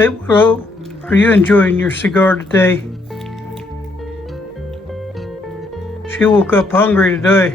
Hey, Willow, are you enjoying your cigar today? She woke up hungry today.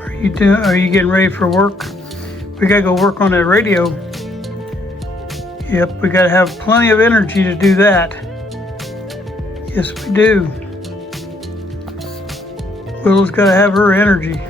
Are you getting ready for work? We gotta go work on that radio. Yep, we gotta have plenty of energy to do that. Yes, we do. Willow's gotta have her energy.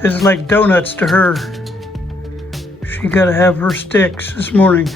This is like donuts to her. She gotta have her sticks this morning.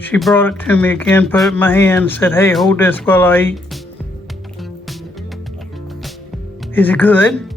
She brought it to me again, put it in my hand, said, "Hey, hold this while I eat." Is it good?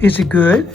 Is it good?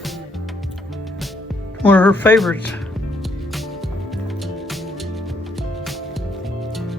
It's one of her favorites.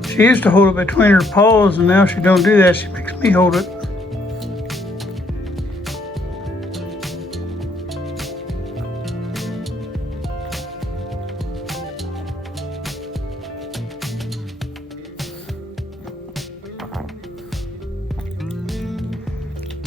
She used to hold it between her paws, and now she don't do that. She makes me hold it.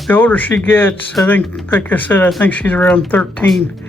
The older she gets, I think, like I said, I think she's around 13.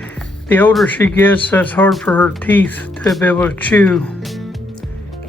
The older she gets, that's hard for her teeth to be able to chew.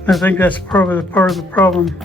I think that's probably part of the problem.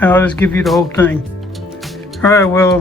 I'll just give you the whole thing. All right, Willow,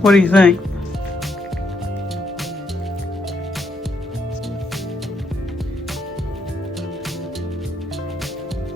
what do you think?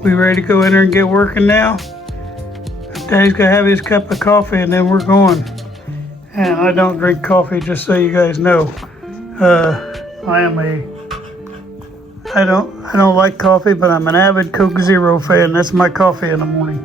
We ready to go in there and get working now? Daddy's gonna have his cup of coffee and then we're going. And I don't drink coffee, just so you guys know. I don't like coffee, but I'm an avid Coke Zero fan. That's my coffee in the morning.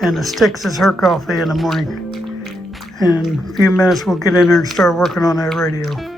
And the Sticks is her coffee in the morning. And in a few minutes we'll get in there and start working on that radio.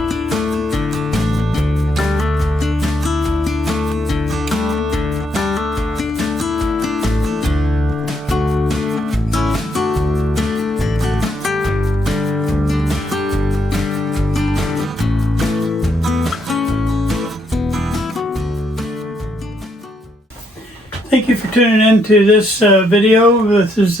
Thank you for tuning in to this video. This is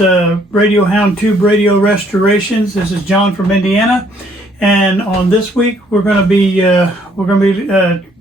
Radio Hound Tube Radio Restorations. This is John from Indiana, and on this week we're going to be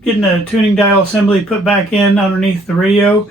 getting a tuning dial assembly put back in underneath the radio.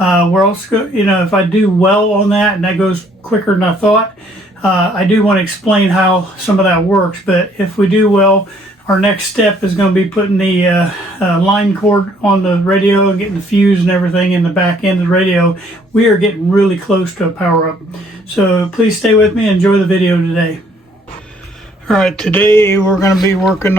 We're also, if I do well on that and that goes quicker than I thought, I do want to explain how some of that works. But if we do well, our next step is going to be putting the line cord on the radio and getting the fuse and everything in the back end of the radio. We are getting really close to a power up. So please stay with me and enjoy the video today. All right, today we're going to be working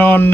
on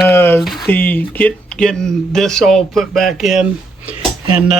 getting this all put back in. And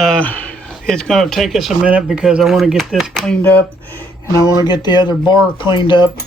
it's going to take us a minute because I want to get this cleaned up and I want to get the other bar cleaned up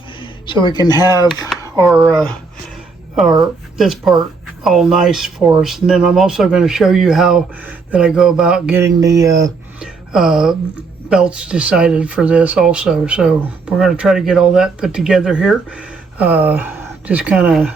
so we can have our this part all nice for us. And then I'm also going to show you how that I go about getting the belts decided for this also. So we're going to try to get all that put together here. Just kind of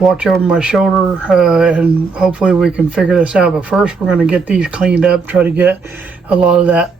watch over my shoulder and hopefully we can figure this out. But first we're going to get these cleaned up, try to get a lot of that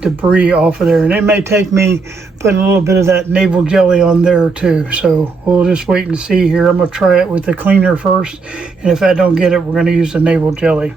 debris off of there. And it may take me putting a little bit of that navel jelly on there too. So we'll just wait and see here. I'm going to try it with the cleaner first. And if I don't get it, we're going to use the navel jelly.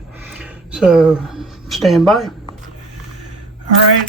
So stand by. All right,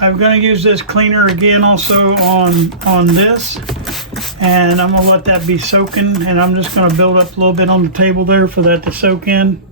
I'm going to use this cleaner again also on this. And I'm going to let that be soaking, and I'm just going to build up a little bit on the table there for that to soak in.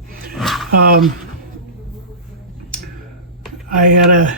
I had to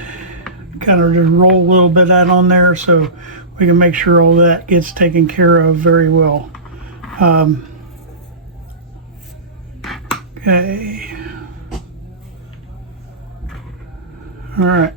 kind of just roll a little bit of that on there so we can make sure all that gets taken care of very well. Okay. All right.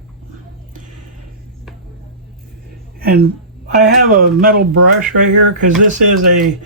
And I have a metal brush right here because this is a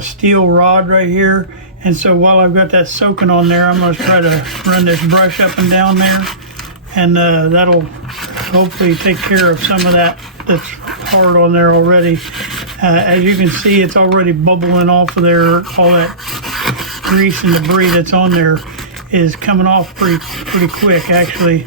steel rod right here, and so while I've got that soaking on there, I'm going to try to run this brush up and down there, and that'll hopefully take care of some of that that's hard on there already. As you can see, it's already bubbling off of there. All that grease and debris that's on there is coming off pretty quick, actually.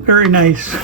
Very nice.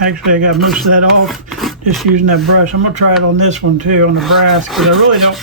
Actually, I got most of that off just using that brush. I'm gonna try it on this one too, on the brass, because I really don't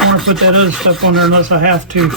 want to put that other stuff on there unless I have to.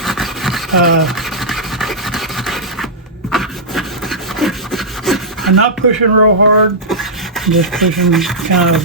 I'm not pushing real hard. I'm just pushing kind of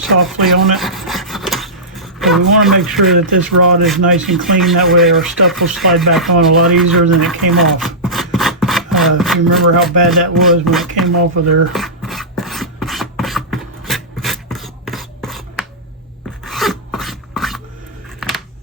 softly on it. But we want to make sure that this rod is nice and clean. That way our stuff will slide back on a lot easier than it came off. If you remember how bad that was when it came off of there.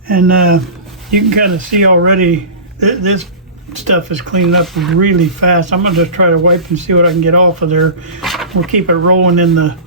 And you can kind of see already this stuff is cleaning up really fast. I'm gonna just try to wipe and see what I can get off of there. We'll keep it rolling in the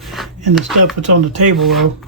stuff that's on the table though.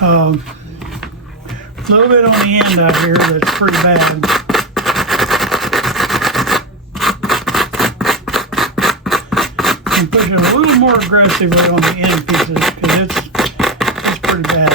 A little bit on the end out here that's pretty bad. I'm pushing a little more aggressively on the end pieces because it's pretty bad.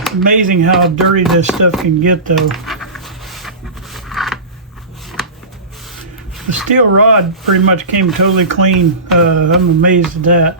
It's amazing how dirty this stuff can get though. The steel rod pretty much came totally clean. I'm amazed at that.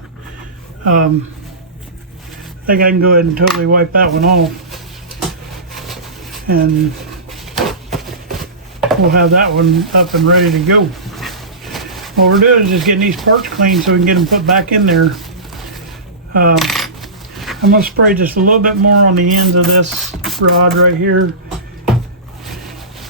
I think I can go ahead and totally wipe that one off. And we'll have that one up and ready to go. What we're doing is just getting these parts clean so we can get them put back in there. I'm going to spray just a little bit more on the ends of this rod right here.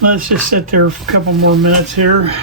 Let's just sit there for a couple more minutes here.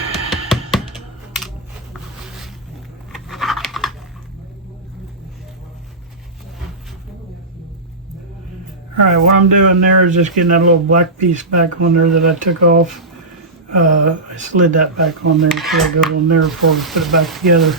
Alright, what I'm doing there is just getting that little black piece back on there that I took off. I slid that back on there so I go on there before we put it back together.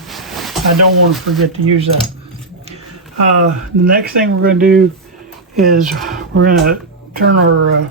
I don't want to forget to use that. The next thing we're going to do is we're going to turn our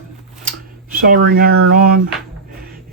soldering iron on,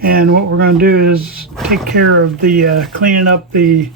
and what we're going to do is take care of the cleaning up the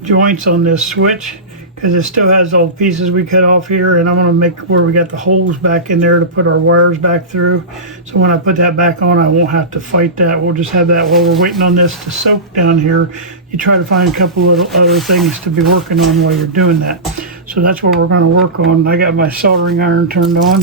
joints on this switch, because it still has all the pieces we cut off here, and I'm going to make where we got the holes back in there to put our wires back through. So when I put that back on, I won't have to fight that. We'll just have that while we're waiting on this to soak down here. You try to find a couple little other things to be working on while you're doing that. So that's what we're going to work on. I got my soldering iron turned on.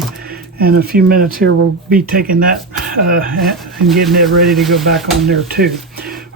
In a few minutes here, we'll be taking that and getting it ready to go back on there too.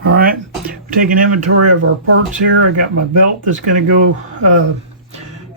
All right, taking inventory of our parts here. I got my belt that's going to go.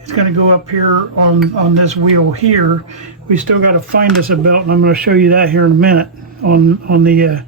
It's going to go up here on this wheel here. We still got to find us a belt, and I'm going to show you that here in a minute on the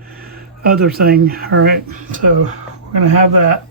other thing. All right, so we're going to have that.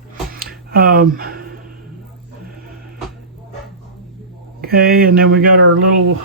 Okay, and then we got our little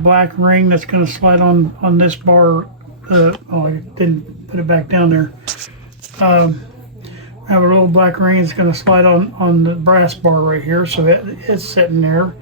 black ring that's going to slide on this bar. Oh, I didn't put it back down there. I have a little black ring that's going to slide on the brass bar right here, so it's sitting there.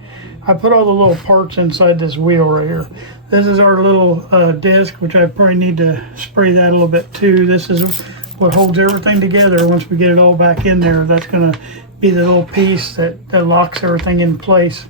I put all the little parts inside this wheel right here. This is our little disc, which I probably need to spray that a little bit too. This is what holds everything together. Once we get it all back in there, that's going to be the little piece that locks everything in place.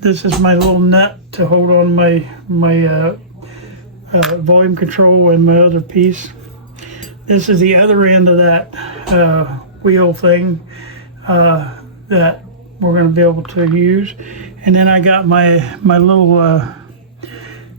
This is my little nut to hold on my volume control and my other piece. This is the other end of that wheel thing that we're going to be able to use. And then I got my little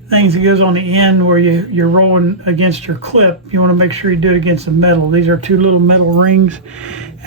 things that goes on the end where you're rolling against your clip. You want to make sure you do it against the metal. These are two little metal rings,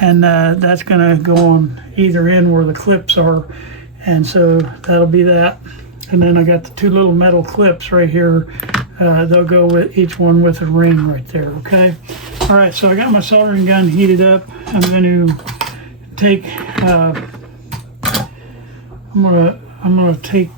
and that's going to go on either end where the clips are. And so that'll be that. And then I got the two little metal clips right here. They'll go with each one with a ring right there, okay? All right, so I got my soldering gun heated up. I'm going to take, I'm gonna take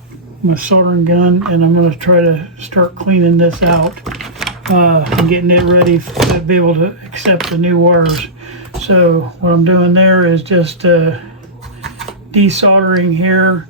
my soldering gun, and I'm going to try to start cleaning this out and getting it ready to be able to accept the new wires. So what I'm doing there is just desoldering here.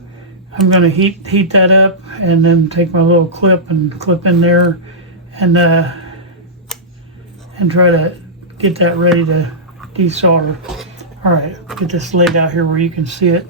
I'm going to heat that up, and then take my little clip and clip in there, and try to get that ready to desolder. All right, get this laid out here where you can see it.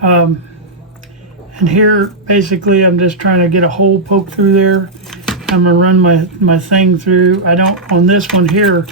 And here, basically, I'm just trying to get a hole poked through there. I'm gonna run my thing through. I don't, on this one here,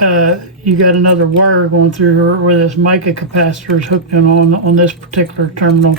you got another wire going through here where this mica capacitor is hooked in on this particular terminal.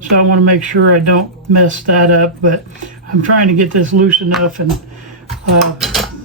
So I want to make sure I don't mess that up, but I'm trying to get this loose enough, and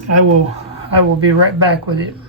I will be right back with you.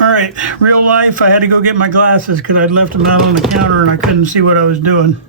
All right, real life, I had to go get my glasses because I'd left them out on the counter and I couldn't see what I was doing.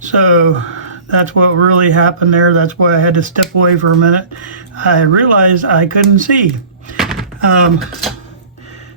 So that's what really happened there. That's why I had to step away for a minute. I realized I couldn't see.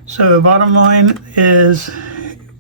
So bottom line is,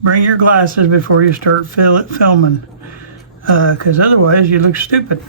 bring your glasses before you start filming, because otherwise you look stupid.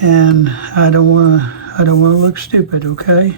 And I don't want to look stupid, okay?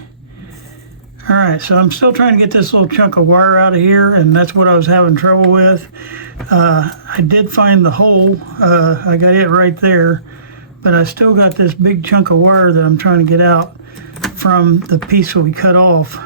All right, so I'm still trying to get this little chunk of wire out of here, and that's what I was having trouble with. I did find the hole. I got it right there, but I still got this big chunk of wire that I'm trying to get out from the piece that we cut off.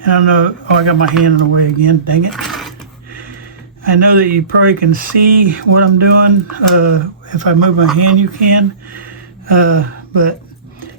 And I know, oh, I got my hand in the way again, dang it. I know that you probably can see what I'm doing. If I move my hand, you can. But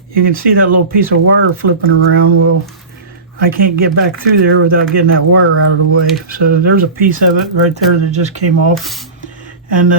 you can see that little piece of wire flipping around. Well, I can't get back through there without getting that wire out of the way. So there's a piece of it right there that just came off. And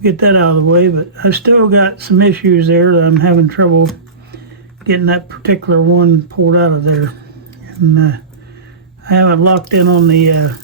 get that out of the way, but I've still got some issues there that I'm having trouble getting that particular one pulled out of there. And I haven't locked in on the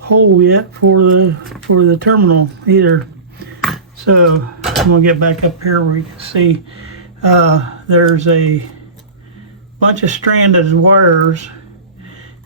hole yet for the terminal either. So I'm gonna get back up here where you can see there's a bunch of stranded wires,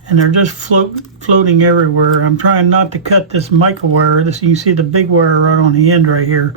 and they're just floating everywhere. I'm trying not to cut this mica wire. You can see the big wire right on the end right here.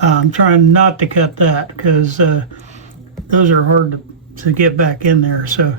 I'm trying not to cut that because those are hard to get back in there. So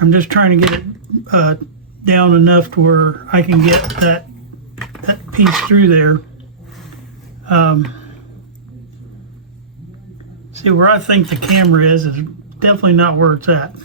I'm just trying to get it down enough to where I can get that piece through there. See, where I think the camera is definitely not where it's at.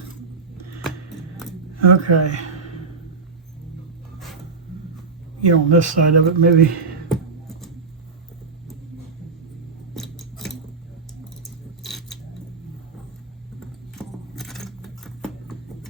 Okay. Get on this side of it, maybe.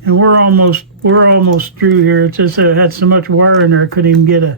And we're almost through here. It's just that it had so much wire in there, I couldn't even get a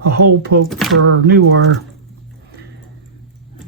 hole poked for our new wire.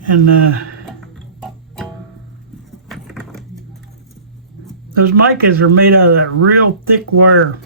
And those micas are made out of that real thick wire,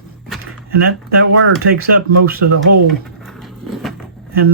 and that wire takes up most of the hole. And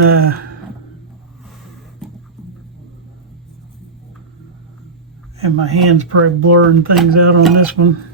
my hand's probably blurring things out on this one.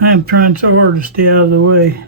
I am trying so hard to stay out of the way,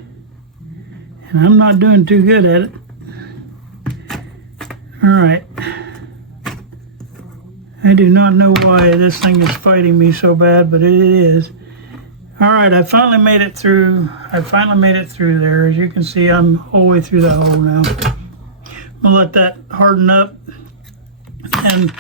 and I'm not doing too good at it. All right. I do not know why this thing is fighting me so bad, but it is. All right, I finally made it through. There. As you can see, I'm all the way through that hole now. I'm gonna let that harden up, and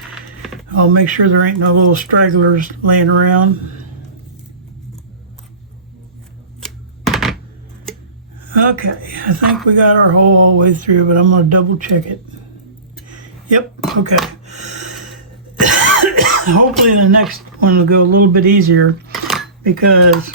I'll make sure there ain't no little stragglers laying around. Okay, I think we got our hole all the way through, but I'm going to double check it. Yep, okay. Hopefully the next one will go a little bit easier, because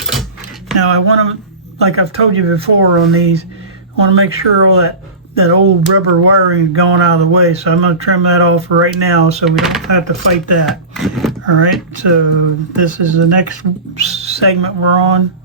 now I want to, like I've told you before on these, I want to make sure all that old rubber wiring is going out of the way. So I'm going to trim that off right now so we don't have to fight that. All right, so this is the next segment we're on.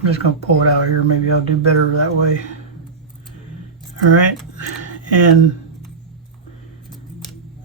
I'm just going to pull it out here. Maybe I'll do better that way. All right, and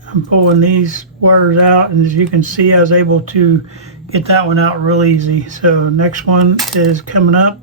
I'm pulling these wires out, and as you can see, I was able to get that one out real easy. So next one is coming up,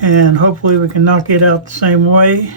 and hopefully we can knock it out the same way.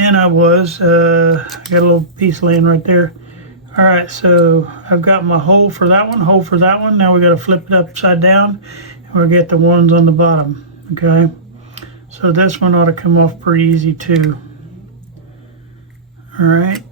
And I got a little piece laying right there. All right, so I've got my hole for that one, hole for that one. Now we got to flip it upside down and we'll get the ones on the bottom, okay? So this one ought to come off pretty easy too. All right.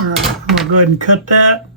All right, I'm gonna go ahead and cut that.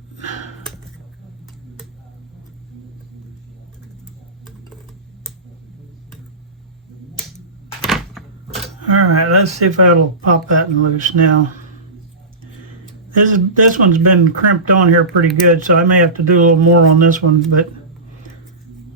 All right, let's see if that'll pop that and loose now. This one's been crimped on here pretty good, so I may have to do a little more on this one, but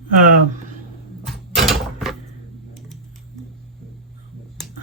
I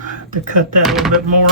have to cut that a little bit more.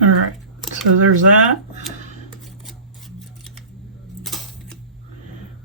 All right, so there's that.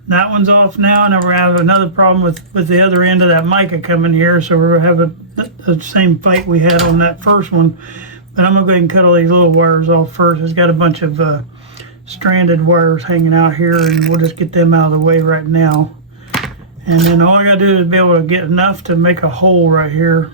That one's off now, and we have another problem with the other end of that mica coming here, so we're gonna have the same fight we had on that first one. But I'm gonna go ahead and cut all these little wires off first. It's got a bunch of stranded wires hanging out here, and we'll just get them out of the way right now. And then all I gotta do is be able to get enough to make a hole right here.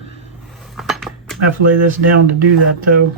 I have to lay this down to do that though.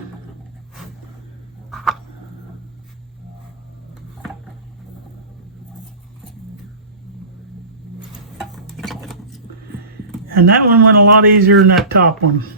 And that one went a lot easier than that top one.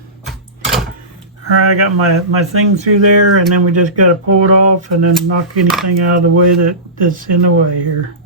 All right, I got my thing through there, and then we just got to pull it off and then knock anything out of the way that's in the way here.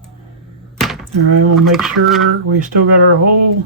All right, we'll make sure we still got our hole.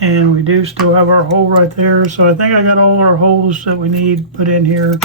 And we do still have our hole right there. So I think I got all our holes that we need put in here.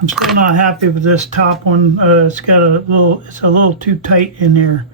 I'm still not happy with this top one. It's a little too tight in there.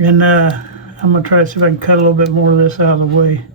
And I'm gonna try to see if I can cut a little bit more of this out of the way.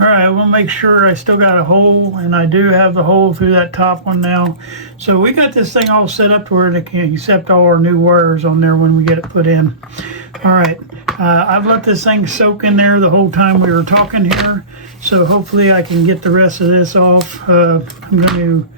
All right, we'll make sure I still got a hole, and I do have the hole through that top one now. So we got this thing all set up to where it can accept all our new wires on there when we get it put in. All right, I've let this thing soak in there the whole time we were talking here, so hopefully I can get the rest of this off. I'm going to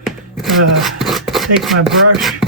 take my brush,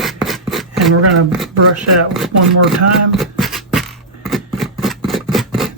and we're going to brush that one more time.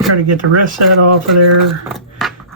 Try to get the rest of that off of there.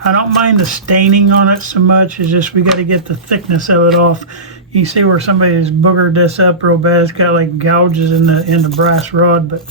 I don't mind the staining on it so much, it's just we got to get the thickness of it off. You can see where somebody's boogered this up real bad. It's got like gouges in the brass rod, but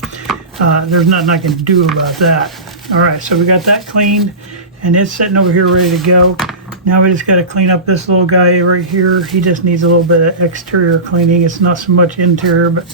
there's nothing I can do about that. All right, so we got that cleaned, and it's sitting over here ready to go. Now we just got to clean up this little guy right here. He just needs a little bit of exterior cleaning. It's not so much interior, but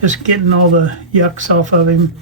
just getting all the yucks off of him.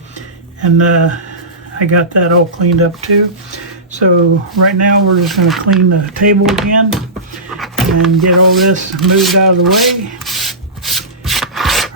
And I got that all cleaned up too. So right now we're just going to clean the table again and get all this moved out of the way.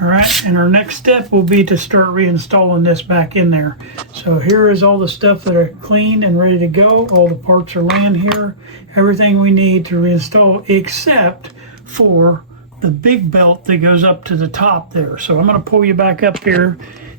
All right, and our next step will be to start reinstalling this back in there. So here is all the stuff that are cleaned and ready to go. All the parts are laying here. Everything we need to reinstall except for the big belt that goes up to the top there. So I'm going to pull you back up here,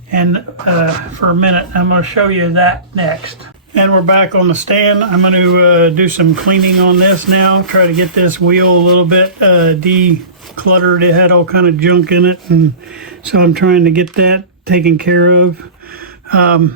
and for a minute I'm going to show you that next. And we're back on the stand. I'm going to do some cleaning on this now. Try to get this wheel a little bit decluttered. It had all kind of junk in it, and so I'm trying to get that taken care of. When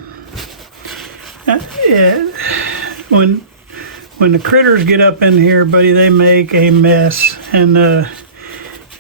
the critters get up in here, buddy, they make a mess, and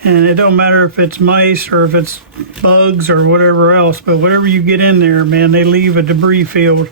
it don't matter if it's mice or if it's bugs or whatever else, but whatever you get in there, man, they leave a debris field.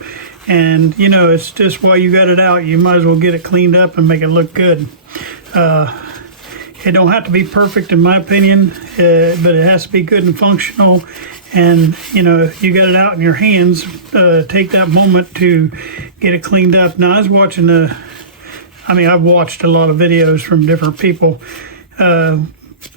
And you know, it's just while you got it out, you might as well get it cleaned up and make it look good. It don't have to be perfect in my opinion, but it has to be good and functional. And you know, you got it out in your hands, take that moment to get it cleaned up. Now I was watching I've watched a lot of videos from different people. I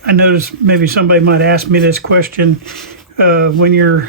noticed maybe somebody might ask me this question, when you're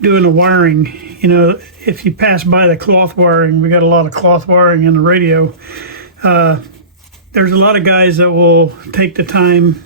doing the wiring. You know, if you pass by the cloth wiring, we got a lot of cloth wiring in the radio. There's a lot of guys that will take the time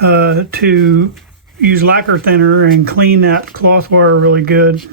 to use lacquer thinner and clean that cloth wire really good.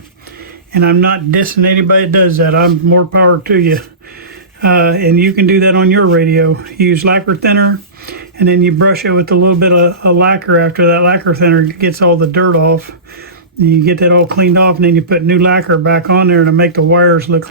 And I'm not dissing anybody that does that. I'm more power to you. And you can do that on your radio. You use lacquer thinner, and then you brush it with a little bit of lacquer after that lacquer thinner gets all the dirt off. And you get that all cleaned off, and then you put new lacquer back on there to make the wires look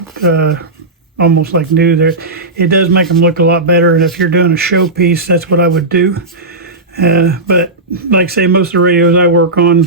almost like new. There, it does make them look a lot better, and if you're doing a show piece, that's what I would do. But like I say, most of the radios I work on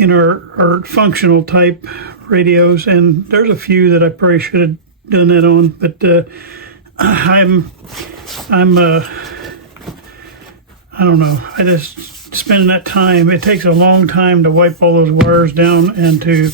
are functional type radios, and there's a few that I probably should have done that on, but I'm I don't know. I just spending that time. It takes a long time to wipe all those wires down and to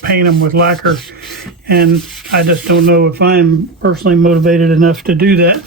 paint them with lacquer, and I just don't know if I'm personally motivated enough to do that.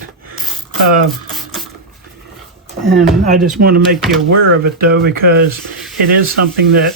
And I just want to make you aware of it, though, because it is something that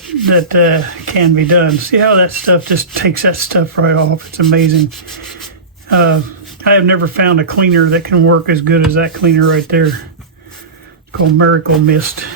can be done. See how that stuff just takes that stuff right off? It's amazing. I have never found a cleaner that can work as good as that cleaner right there. It's called Miracle Mist.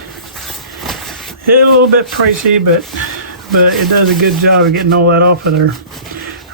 It's a little bit pricey, but it does a good job of getting all that off of there.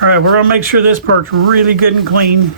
All right, we're going to make sure this part's really good and clean.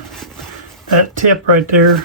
That tip right there.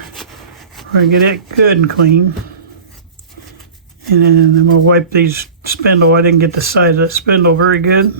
We're going to get it good and clean. And then I'm going to wipe these spindle. I didn't get the size of that spindle very good.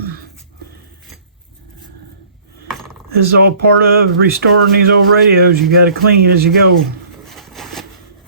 This is all part of restoring these old radios. You got to clean as you go.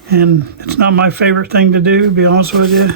And it's not my favorite thing to do, to be honest with you,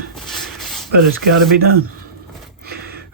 but it's got to be done.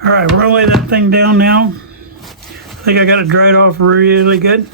All right, we're going to lay that thing down now. I think I got it dried off really good.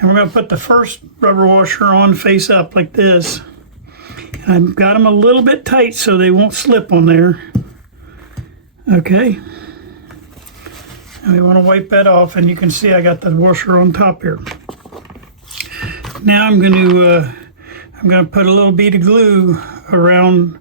And we're going to put the first rubber washer on face up like this. And I've got them a little bit tight so they won't slip on there. Okay. And we want to wipe that off, and you can see I got the washer on top here. Now I'm going to put a little bead of glue around.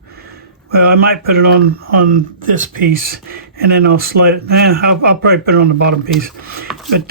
Well, I might put it on this piece, and then I'll slide it. I'll probably put it on the bottom piece. But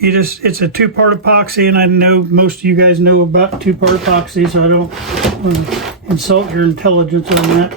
it's a two-part epoxy, and I know most of you guys know about two-part epoxy, so I don't want to insult your intelligence on that.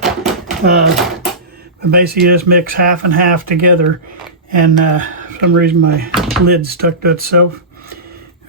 But basically, you just mix half and half together, and for some reason my lid stuck to itself.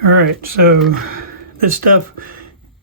All right, so this stuff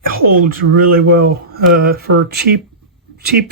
holds really well for cheap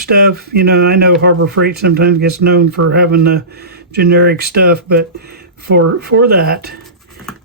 stuff. You know, I know Harbor Freight sometimes gets known for having the generic stuff, but for that,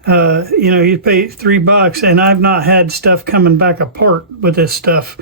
you know, you pay $3, and I've not had stuff coming back apart with this stuff,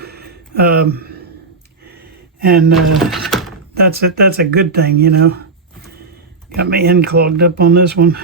and that's a good thing, you know. Got my end clogged up on this one.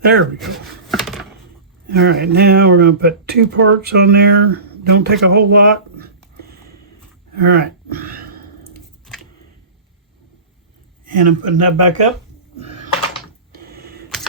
There we go. All right, now we're going to put 2 parts on there. Don't take a whole lot. All right. And I'm putting that back up.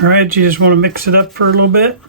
All right, you just want to mix it up for a little bit.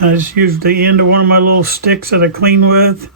I just used the end of one of my little sticks that I clean with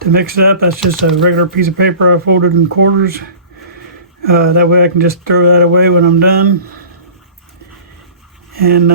to mix it up. That's just a regular piece of paper I folded in quarters. That way I can just throw that away when I'm done. And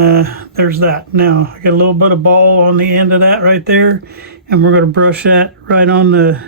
there's that. Now I got a little bit of ball on the end of that right there, and we're going to brush that right on the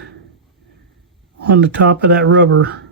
top of that rubber.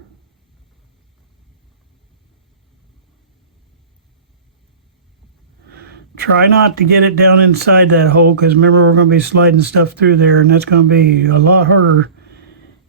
Try not to get it down inside that hole, because remember, we're going to be sliding stuff through there, and that's going to be a lot harder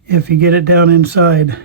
if you get it down inside.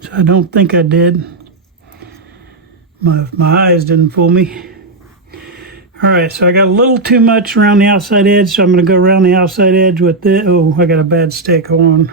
So I don't think I did. My eyes didn't fool me. All right, so I got a little too much around the outside edge, so I'm going to go around the outside edge with this. Oh, I got a bad stick. Hold on.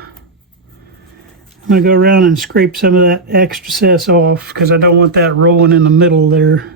I'm going to go around and scrape some of that excess off, because I don't want that rolling in the middle there.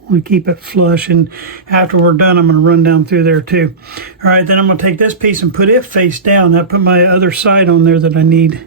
I want to keep it flush, and after we're done, I'm going to run down through there too. All right, then I'm going to take this piece and put it face down. I put my other side on there that I need,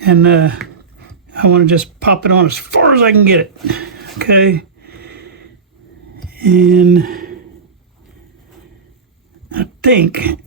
and I want to just pop it on as far as I can get it. Okay, and I think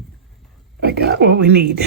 I got what we need.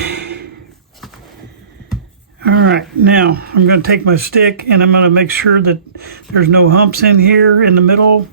All right, now I'm going to take my stick, and I'm going to make sure that there's no humps in here in the middle.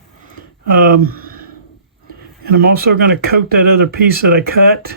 And I'm also going to coat that other piece that I cut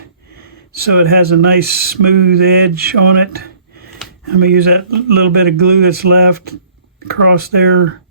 so it has a nice smooth edge on it. I'm gonna use that little bit of glue that's left across there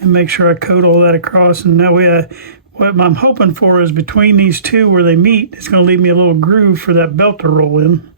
and make sure I coat all that across. And that way, what I'm hoping for is between these two where they meet, it's gonna leave me a little groove for that belt to roll in.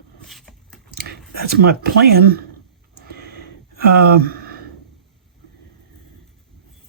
That's my plan. And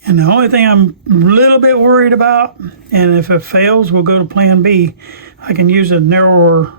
the only thing I'm a little bit worried about, and if it fails, we'll go to plan B. I can use a narrower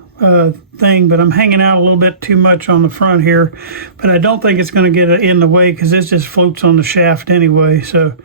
thing, but I'm hanging out a little bit too much on the front here. But I don't think it's going to get in the way because this just floats on the shaft anyway. So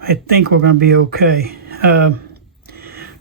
I think we're going to be okay. All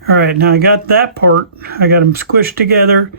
right, now I got that part. I got them squished together.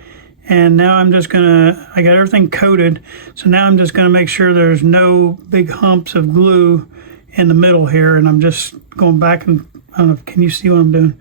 And now I got everything coated. So now I'm just going to make sure there's no big humps of glue in the middle here. And I'm just going back and, I don't know, can you see what I'm doing?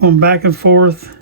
Going back and forth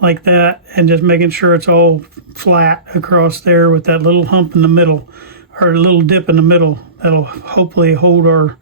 like that and just making sure it's all flat across there with that little hump in the middle or a little dip in the middle. That'll hopefully hold our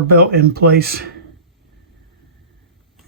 belt in place.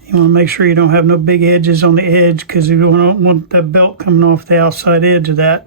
You want to make sure you don't have no big edges on the edge because you don't want that belt coming off the outside edge of that.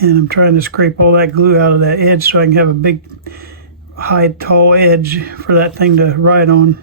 And I'm trying to scrape all that glue out of that edge so I can have a big, high, tall edge for that thing to ride on.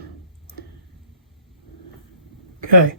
Okay.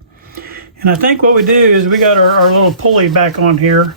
And I think what we do is we got our little pulley back on here.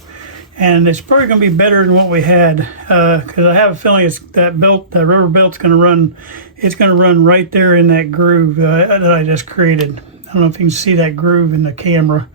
And it's probably going to be better than what we had because I have a feeling it's that rubber belt's going to run. It's going to run right there in that groove that I just created. I don't know if you can see that groove in the camera,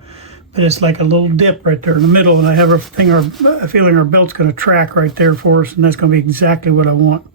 but it's like a little dip right there in the middle. And I have a feeling our belt's going to track right there for us, and that's going to be exactly what I want.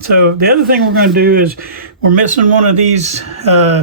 So the other thing we're going to do is we're missing one of these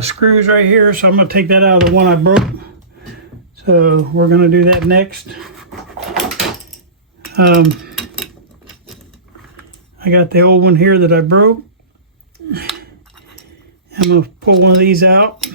screws right here, so I'm going to take that out of the one I broke. So we're going to do that next. I got the old one here that I broke. I'm going to pull one of these out.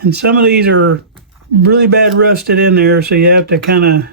And some of these are really bad rusted in there, so you have to kind of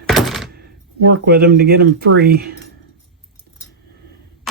work with them to get them free.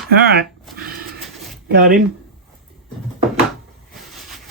All right, got him.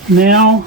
Now,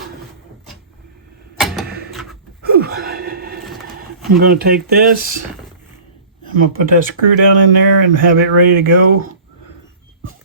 I'm going to take this, I'm going to put that screw down in there and have it ready to go.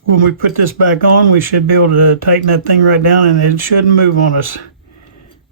When we put this back on, we should be able to tighten that thing right down and it shouldn't move on us.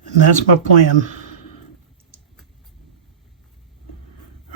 And that's my plan.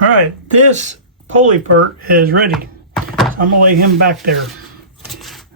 All right, this pulley part is ready. So I'm going to lay him back there.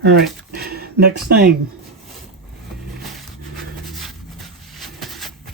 All right, next thing.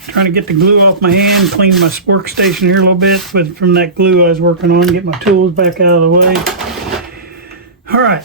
Trying to get the glue off my hand, clean my workstation here a little bit from that glue I was working on, get my tools back out of the way. All right,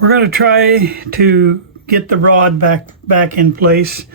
we're going to try to get the rod back in place.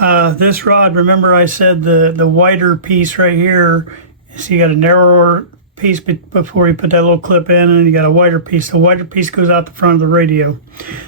This rod, remember I said the wider piece right here, so you got a narrower piece before you put that little clip in, and you got a wider piece. The wider piece goes out the front of the radio.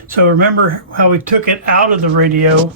So remember how we took it out of the radio.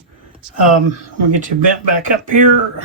I'm gonna get you bent back up here.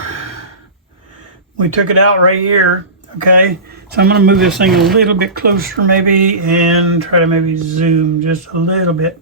We took it out right here, okay? So I'm gonna move this thing a little bit closer maybe and try to maybe zoom just a little bit.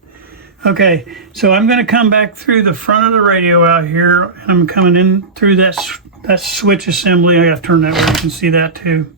Okay, so I'm gonna come back through the front of the radio out here, and I'm coming in through that switch assembly. I gotta turn that where you can see that too.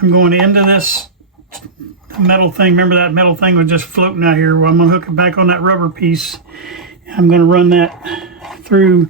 I'm going into this metal thing. Remember that metal thing was just floating out here? Well, I'm going to hook it back on that rubber piece. I'm going to run that through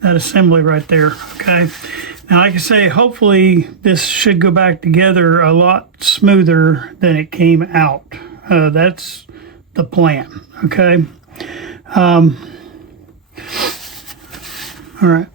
that assembly right there, okay? Now, like I say, hopefully this should go back together a lot smoother than it came out. That's the plan, okay? All right.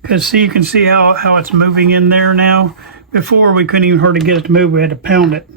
Because see, you can see how it's moving in there now. Before, we couldn't even hardly get it to move. We had to pound it.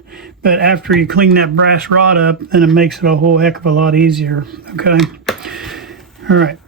But after you clean that brass rod up, then it makes it a whole heck of a lot easier. Okay? All right.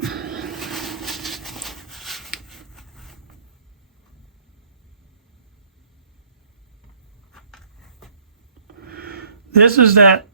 This is that.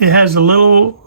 It has a little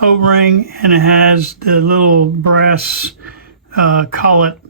O-ring, and it has the little brass collet.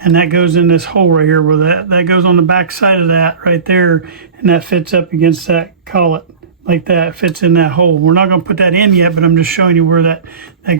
And that goes in this hole right here where that goes on the back side of that right there, and that fits up against that collet like that, fits in that hole. We're not going to put that in yet, but I'm just showing you where that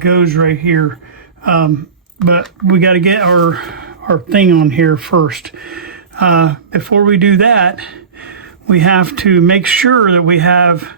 goes right here. But we got to get our thing on here first. Before we do that, we have to make sure that we have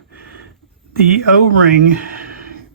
the O-ring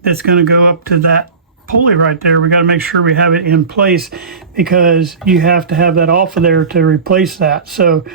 that's going to go up to that pulley right there. We got to make sure we have it in place, because you have to have that off of there to replace that. So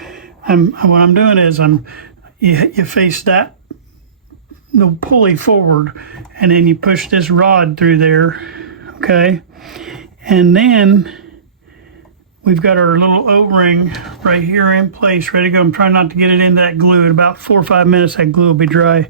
what I'm doing is you face the pulley forward, and then you push this rod through there, okay? And then we've got our little O-ring right here in place, ready to go. I'm trying not to get it into that glue. In about 4 or 5 minutes, that glue will be dry.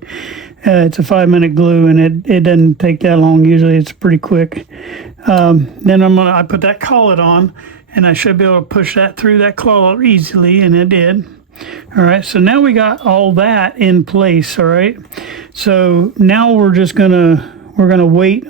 It's a 5-minute glue, and it doesn't take that long. Usually it's pretty quick. Then I put that collet on, and I should be able to push that through that collet easily, and it did. All right, so now we got all that in place. All right, so now we're gonna wait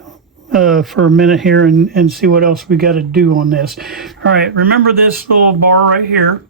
for a minute here and see what else we got to do on this. All right, remember this little bar right here.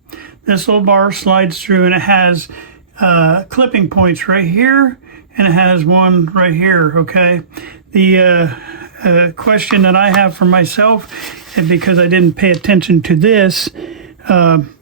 This little bar slides through, and it has clipping points right here, and it has one right here, okay? The question that I have for myself, and because I didn't pay attention to this,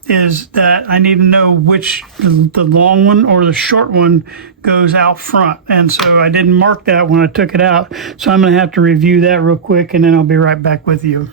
is that I need to know which the long one or the short one goes out front. And so I didn't mark that when I took it out. So I'm going to have to review that real quick, and then I'll be right back with you.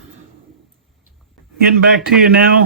Getting back to you now,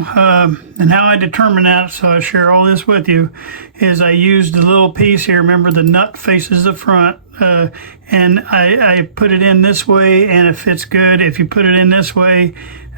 and how I determine that, so I share all this with you, is I used the little piece here. Remember, the nut faces the front, and I put it in this way, and it fits good. If you put it in this way,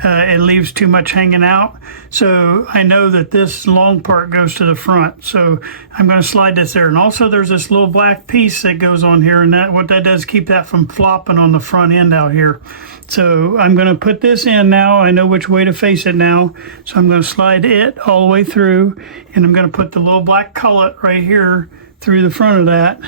it leaves too much hanging out. So I know that this long part goes to the front. So I'm going to slide this there. And also there's this little black piece that goes on here, and what that does, keep that from flopping on the front end out here. So I'm going to put this in now. I know which way to face it now. So I'm going to slide it all the way through, and I'm going to put the little black collet right here through the front of that.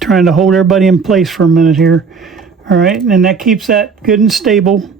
Trying to hold everybody in place for a minute here. All right, and that keeps that good and stable.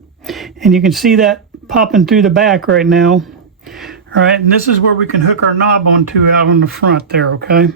And you can see that popping through the back right now. All right, and this is where we can hook our knob onto out on the front there, okay?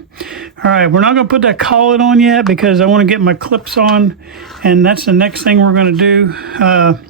All right, we're not going to put that collet on yet because I want to get my clips on, and that's the next thing we're going to do. I'm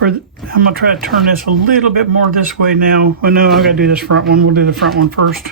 going to try to turn this a little bit more this way now. Well, no, I've got to do this front one. We'll do the front one first.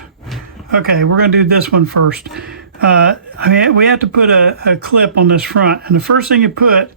Okay, we're going to do this one first. We have to put a clip on this front, and the first thing you put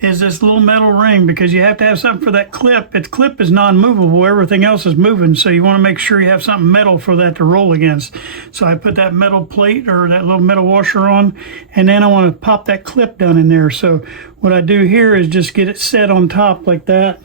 is this little metal ring, because you have to have something for that clip. Its clip is non-movable. Everything else is moving, so you want to make sure you have something metal for that to roll against. So I put that metal plate or that little metal washer on, and then I want to pop that clip down in there. So what I do here is just get it set on top like that.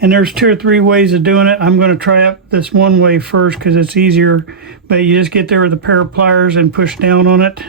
And there's 2 or 3 ways of doing it. I'm going to try up this one way first because it's easier. But you just get there with a pair of pliers and push down on it.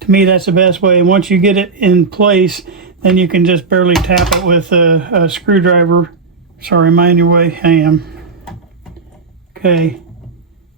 To me, that's the best way. And once you get it in place, then you can just barely tap it with a screwdriver. Sorry, mind your way. I am. Okay.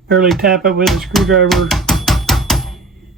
Barely tap it with a screwdriver.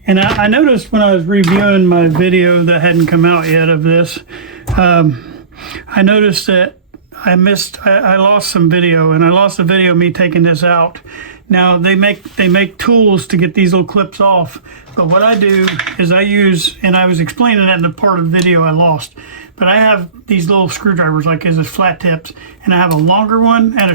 And I noticed when I was reviewing my video that hadn't come out yet of this, I noticed that I lost some video, and I lost the video of me taking this out. Now they make tools to get these little clips off, but what I do is I use, and I was explaining that in the part of the video I lost, but I have these little screwdrivers like as flat tips, and I have a longer one and a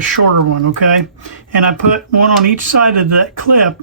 shorter one, okay? And I put one on each side of that clip,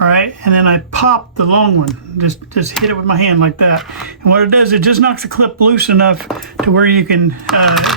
all right, and then I pop the long one, just hit it with my hand like that. And what it does, it just knocks the clip loose enough to where you can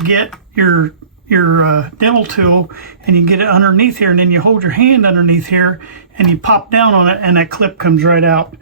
get your dental tool, and you get it underneath here, and then you hold your hand underneath here and you pop down on it, and that clip comes right out.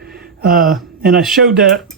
And I showed that.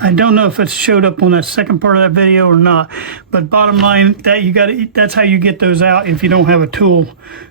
I don't know if it showed up on that second part of that video or not, but bottom line, that's how you get those out if you don't have a tool.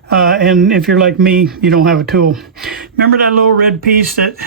And if you're like me, you don't have a tool. Remember that little red piece that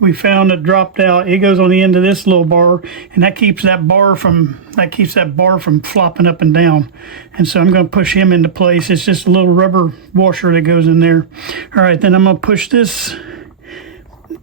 we found that dropped out? It goes on the end of this little bar, and that keeps that bar from flopping up and down. And so I'm going to push him into place. It's just a little rubber washer that goes in there. All right, then I'm going to push this.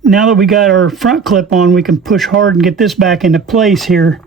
Now that we got our front clip on, we can push hard and get this back into place here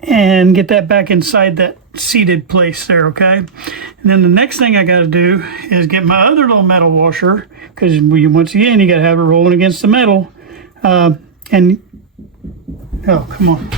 and get that back inside seated place there, okay? And then the next thing I got to do is get my other little metal washer, because once again, you got to have it rolling against the metal. Oh, come on.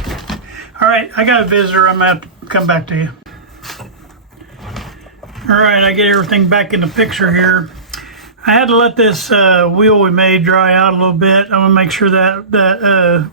All right, I got a visitor. I'm going to have to come back to you. All right, I get everything back in the picture here. I had to let this wheel we made dry out a little bit. I want to make sure that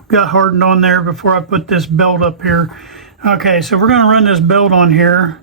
got hardened on there before I put this belt up here. Okay, so we're going to run this belt on here,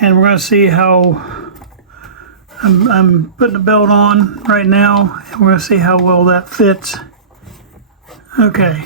and we're going to see how I'm putting the belt on right now, and we're going to see how well that fits. Okay,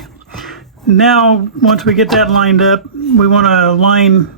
now once we get that lined up, we want to align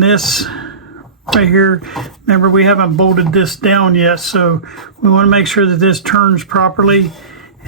this right here. Remember, we haven't bolted this down yet, so we want to make sure that this turns properly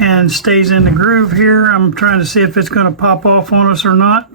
and stays in the groove here. I'm trying to see if it's going to pop off on us or not.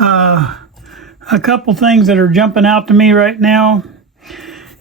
A couple things that are jumping out to me right now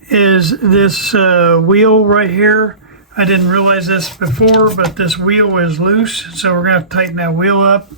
is this wheel right here. I didn't realize this before, but this wheel is loose, so we're going to have to tighten that wheel up.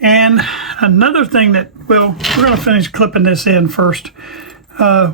And another thing that, well, we're going to finish clipping this in first.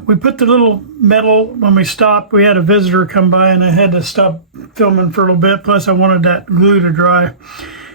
We put the little metal, when we stopped, we had a visitor come by and I had to stop filming for a little bit, plus I wanted that glue to dry.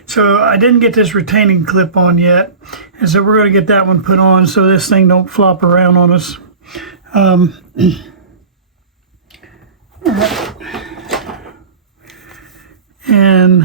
So I didn't get this retaining clip on yet, and so we're going to get that one put on so this thing don't flop around on us. All right. And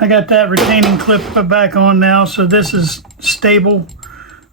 I got that retaining clip put back on now, so this is stable.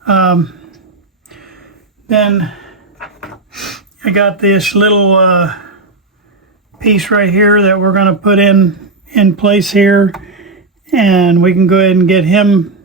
Then I got this little piece right here that we're going to put in place here, and we can go ahead and get him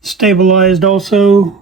stabilized also.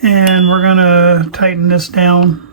And we're going to tighten this down.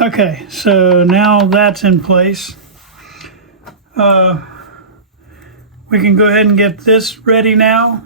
Okay, so now that's in place. We can go ahead and get this ready now.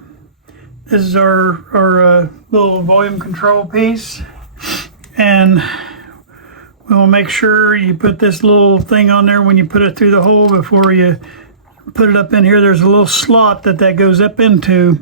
This is our little volume control piece, and we will make sure you put this little thing on there when you put it through the hole before you put it up in here. There's a little slot that goes up into,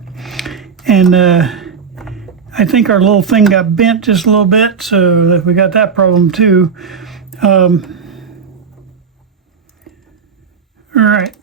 and I think our little thing got bent just a little bit, so we got that problem too. All right.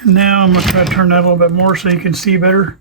And now I'm going to try to turn that a little bit more so you can see better.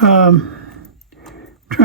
Trying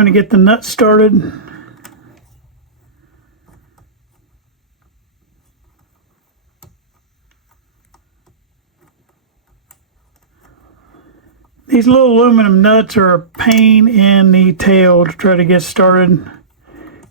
to get the nut started. These little aluminum nuts are a pain in the tail to try to get started,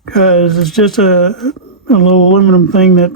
because it's just a little aluminum thing that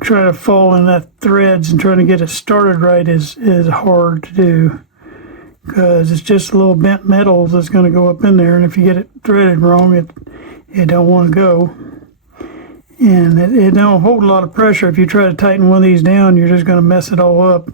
try to fall in that threads, and trying to get it started right is hard to do, because it's just a little bent metal that's going to go up in there, and if you get it threaded wrong, it don't want to go, and it don't hold a lot of pressure. If you try to tighten one of these down, you're just going to mess it all up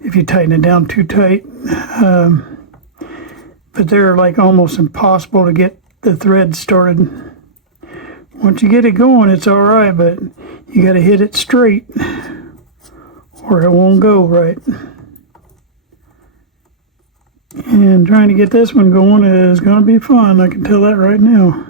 if you tighten it down too tight. But they're like almost impossible to get the thread started. Once you get it going, it's all right, but you got to hit it straight or it won't go right. And trying to get this one going is going to be fun, I can tell that right now.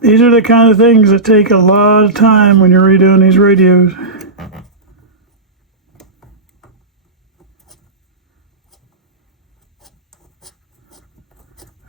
These are the kind of things that take a lot of time when you're redoing these radios.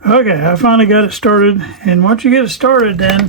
Okay, I finally got it started, and once you get it started, then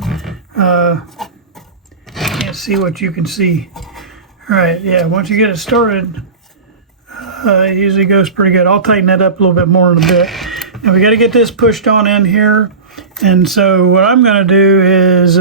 can't see what you can see. All right, yeah, once you get it started, it usually goes pretty good. I'll tighten that up a little bit more in a bit. Now we got to get this pushed on in here, and so what I'm going to do is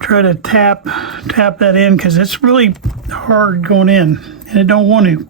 try to tap that in, because it's really hard going in, and it don't want to.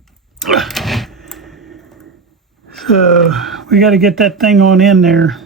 So we got to get that thing on in there.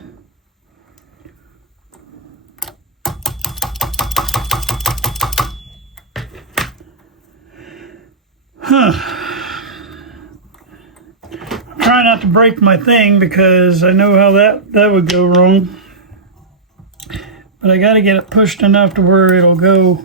Try not to break my thing because I know how that would go wrong. But I got to get it pushed enough to where it'll go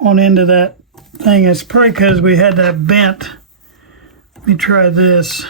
on into that thing. It's probably because we had that bent. Let me try this.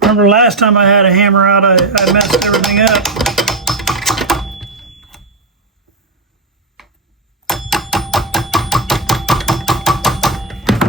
Remember last time I had a hammer out, I messed everything up.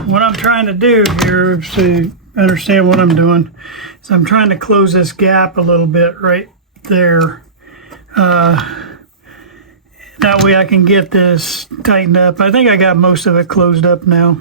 What I'm trying to do here, so you understand what I'm doing, is I'm trying to close this gap a little bit right there. That way I can get this tightened up. I think I got most of it closed up now.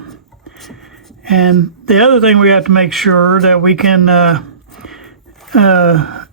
And the other thing we have to make sure that we can turn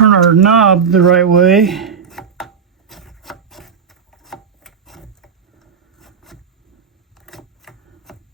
our knob the right way.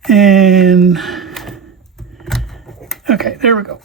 And okay, there we go.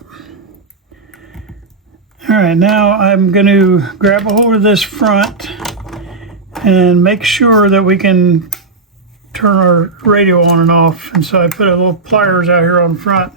All right, now I'm going to grab a hold of this front and make sure that we can turn our radio on and off. And so I put a little pliers out here on front,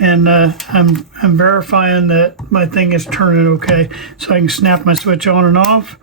and I'm verifying that my thing is turning okay, so I can snap my switch on and off,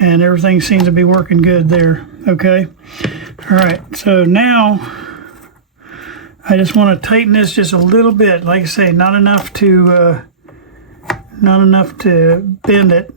and everything seems to be working good there. Okay, all right. So now I just want to tighten this just a little bit. Like I say, not enough to bend it,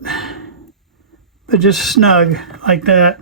but just snug like that.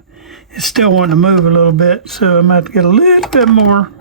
It's still wanting to move a little bit, so I'm going to have to get a little bit more.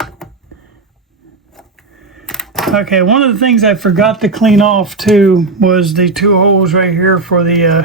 Okay, one of the things I forgot to clean off too was the two holes right here for the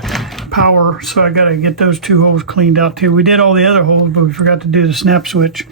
power, so I got to get those two holes cleaned out too. We did all the other holes, but we forgot to do the snap switch.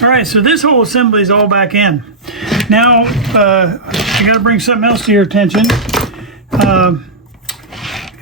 All right, so this whole assembly is all back in. Now, I got to bring something else to your attention.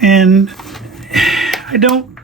And I don't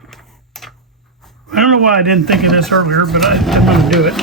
know why I didn't think of this earlier, but I'm going to do it.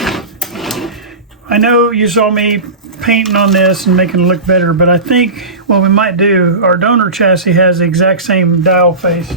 I know you saw me painting on this and making it look better, but I think what we might do, our donor chassis has the exact same dial face.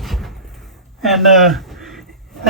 And I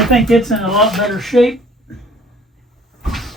think it's in a lot better shape.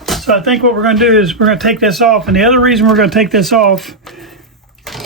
So I think what we're going to do is we're going to take this off. And the other reason we're going to take this off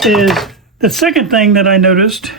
is the second thing that I noticed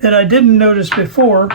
that I didn't notice before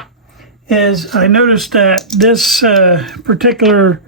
is I noticed that this particular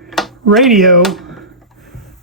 radio,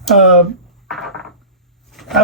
I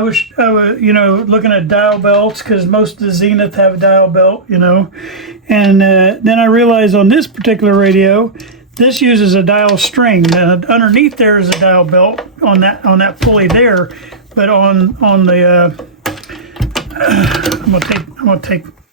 was looking at dial belts because most of the Zenith have a dial belt, and then I realized on this particular radio, this uses a dial string. Now, underneath there is a dial belt on that pulley there, but on the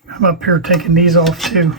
I'm up here taking these off too.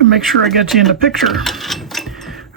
Make sure I get you in the picture.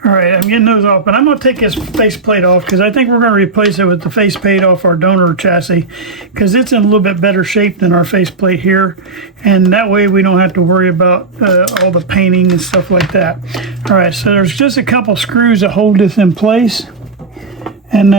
All right, I'm getting those off, but I'm going to take this faceplate off because I think we're going to replace it with the faceplate off our donor chassis because it's in a little bit better shape than our faceplate here, and that way we don't have to worry about all the painting and stuff like that. All right, so there's just a couple screws that hold this in place, and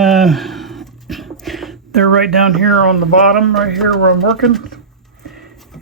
they're right down here on the bottom, right here where I'm working,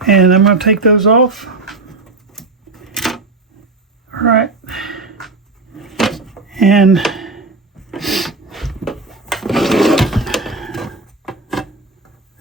and I'm going to take those off. All right. And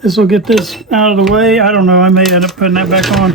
this will get this out of the way. I don't know, I may end up putting that back on.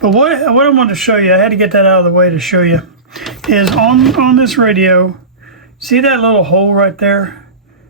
But what I wanted to show you, I had to get that out of the way to show you, is on this radio, see that little hole right there?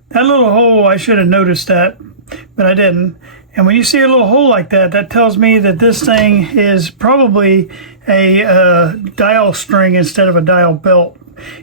That little hole, I should have noticed that, but I didn't. And when you see a little hole like that, that tells me that this thing is probably a dial string instead of a dial belt.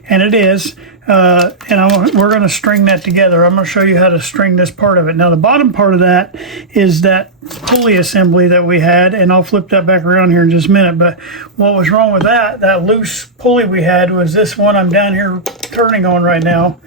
And it is, and we're going to string that together. I'm going to show you how to string this part of it. Now the bottom part of that is that pulley assembly that we had, and I'll flip that back around here in just a minute. But what was wrong with that loose pulley we had was this one I'm down here turning on right now.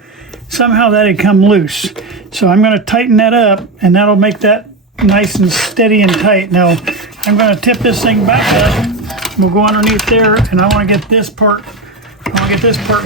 Somehow that had come loose. So I'm going to tighten that up, and that'll make that nice and steady and tight. Now I'm going to tip this thing back up. We'll go underneath there, and I want to get this part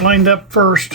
lined up first.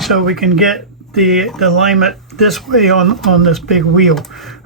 so we can get the alignment this way on this big wheel.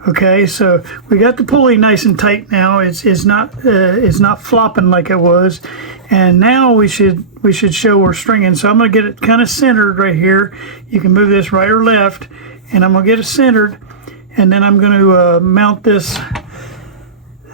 Okay, so we got the pulley nice and tight now. It's not flopping like it was, and now we should show we're stringing. So I'm gonna get it kind of centered right here. You can move this right or left, and I'm gonna get it centered, and then I'm gonna mount this.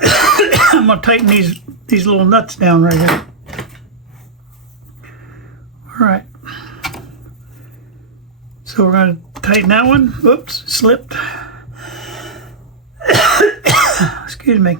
I'm gonna tighten these little nuts down right here. All right. So we're going to tighten that one. Whoops, slipped. Excuse me.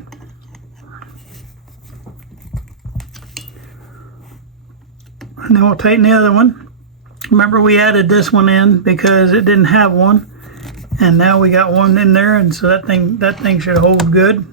And then we'll tighten the other one. Remember, we added this one in because it didn't have one, and now we got one in there, and so that thing should hold good.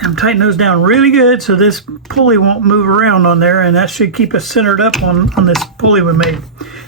I'm tightening those down really good so this pulley won't move around on there, and that should keep us centered up on this pulley we made.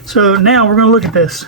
So now we're going to look at this.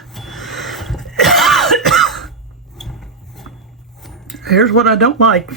Here's what I don't like.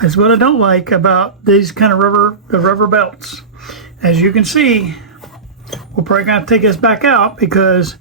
That's what I don't like about these kind of rubber belts. As you can see, we're probably going to take this back out because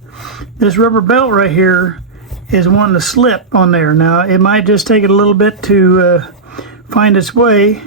this rubber belt right here is wanting to slip on there. Now, it might just take it a little bit to find its way,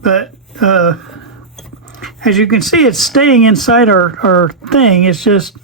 but as you can see, it's staying inside our thing. It's just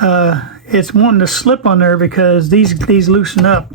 it's wanting to slip on there because these loosen up.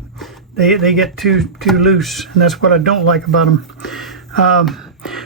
They get too loose, and that's what I don't like about them.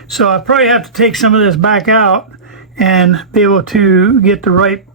So I probably have to take some of this back out and be able to get the right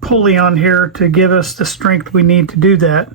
pulley on here to give us the strength we need to do that,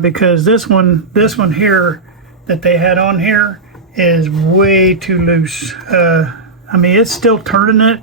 because this one here that they had on here is way too loose. I mean, it's still turning it,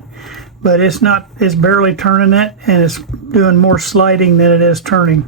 but it's barely turning it, and it's doing more sliding than it is turning.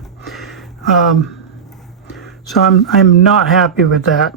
So I'm not happy with that.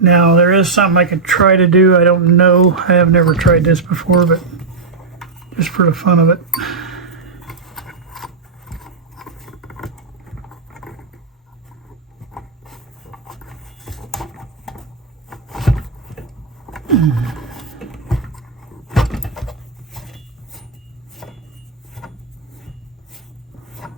Now, there is something I could try to do. I don't know. I have never tried this before, but just for the fun of it.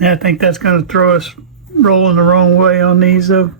Yeah, I think that's going to throw us rolling the wrong way on these though,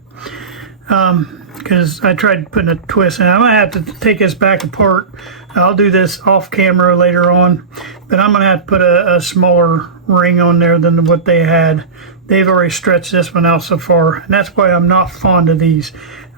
because I tried putting a twist in. I'm going to have to take this back apart. I'll do this off camera later on, but I'm going to have to put a smaller ring on there than what they had. They've already stretched this one out so far, and that's why I'm not fond of these.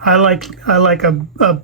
I like a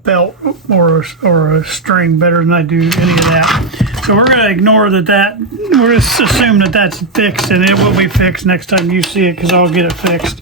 belt or a string better than I do any of that. So we're going to ignore that. We're just assume that that's fixed, and it will be fixed next time you see it because I'll get it fixed.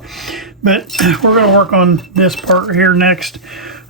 But we're going to work on this part here next.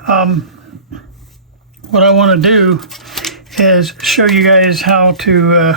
What I want to do is show you guys how to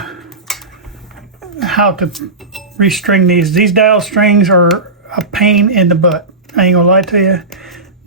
restring these. These dial strings are a pain in the butt. I ain't gonna lie to you.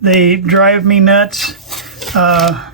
They drive me nuts. They're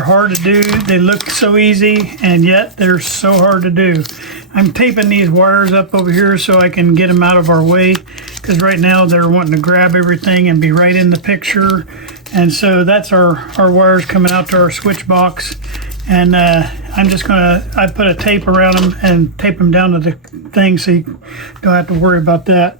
hard to do. They look so easy, and yet they're so hard to do. I'm taping these wires up over here so I can get them out of our way, because right now they're wanting to grab everything and be right in the picture. And so that's our wires coming out to our switch box. And I'm just I put a tape around them and tape them down to the thing so you don't have to worry about that.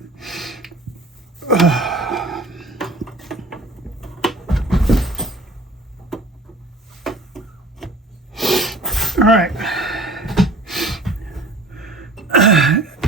All right.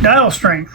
Dial string.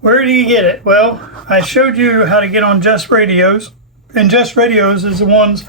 Where do you get it? Well, I showed you how to get on Just Radios, and Just Radios is the ones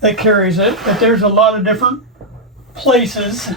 that carries it, but there's a lot of different places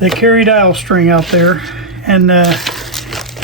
that carry dial string out there, and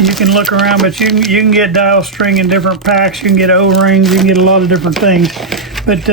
you can look around, but you can get dial string in different packs. You can get O-rings, you can get a lot of different things, but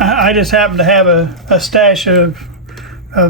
I just happen to have a stash of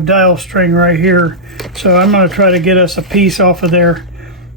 dial string right here, so I'm going to try to get us a piece off of there.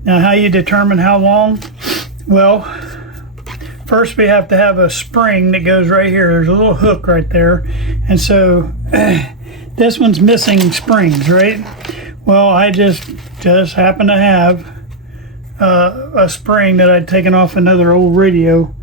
Now, how you determine how long? Well, first we have to have a spring that goes right here. There's a little hook right there, and so this one's missing springs, right? Well, I just happen to have a spring that I'd taken off another old radio,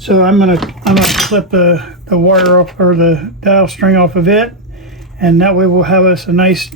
So I'm gonna clip the wire off, or the dial string off of it, and that way we'll have us a nice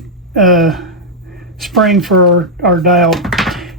spring for our dial.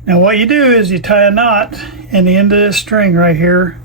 Now what you do is you tie a knot in the end of this string right here,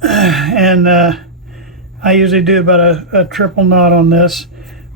and I usually do about a triple knot on this,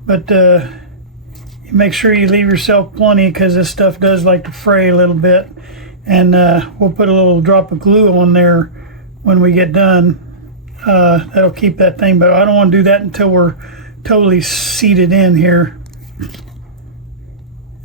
but you make sure you leave yourself plenty, because this stuff does like to fray a little bit, and we'll put a little drop of glue on there when we get done. That'll keep that thing, but I don't want to do that until we're totally seated in here.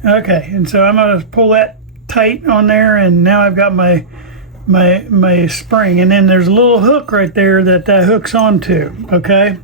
Okay, and so I'm going to pull that tight on there, and now I've got my spring, and then there's a little hook right there that hooks onto. Okay,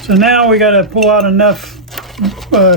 so now we got to pull out enough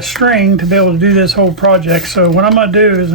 string to be able to do this whole project. So what I'm going to do is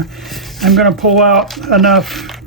I'm going to pull out enough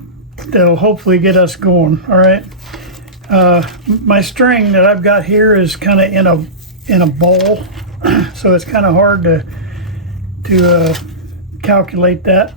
that'll hopefully get us going. All right, my string that I've got here is kind of in a bowl, so it's kind of hard to calculate that.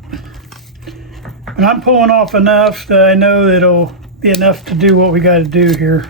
And I'm pulling off enough that I know that it'll be enough to do what we got to do here.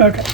Okay,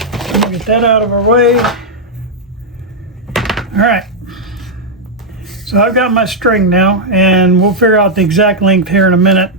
I'm gonna get that out of our way. All right, so I've got my string now, and we'll figure out the exact length here in a minute.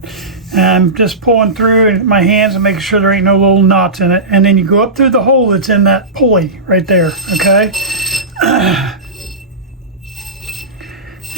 And I'm just pulling through my hands and making sure there ain't no little knots in it, and then you go up through the hole that's in that pulley right there. Okay.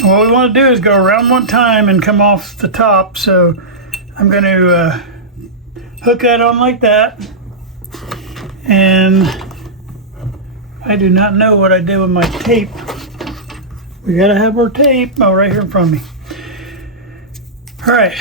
What we want to do is go around one time and come off the top. So I'm going to hook that on like that, and I do not know what I did with my tape. We got to have our tape. Oh, right here in front of me. All right,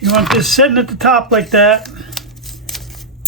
you want this sitting at the top like that,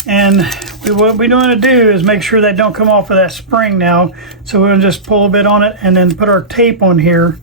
and what we want to do is make sure that don't come off of that spring now. So we're going to just pull a bit on it and then put our tape on here,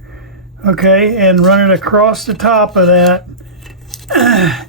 okay, and run it across the top of that,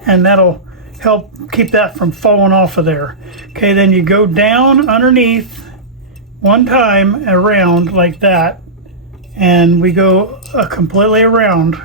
and that'll help keep that from falling off of there. Okay, then you go down underneath one time around like that, and we go completely around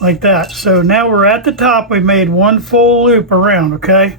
like that. So now we're at the top. We made one full loop around. Okay,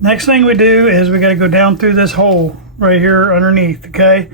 next thing we do is we got to go down through this hole right here underneath. Okay,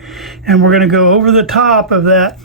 and we're going to go over the top of that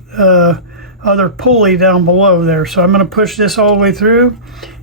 other pulley down below there. So I'm going to push this all the way through,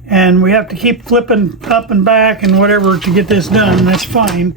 and we have to keep flipping up and back and whatever to get this done. That's fine,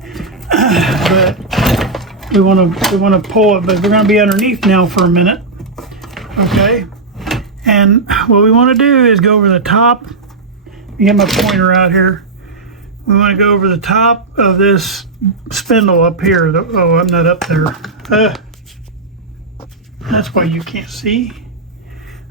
but we want to pull it. But we're going to be underneath now for a minute. Okay, and what we want to do is go over the top. Get my pointer out here. We want to go over the top of this spindle up here. Oh, I'm not up there. That's why you can't see.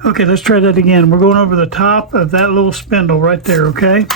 Okay, let's try that again. We're going over the top of that little spindle right there, okay?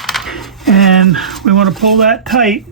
And we want to pull that tight.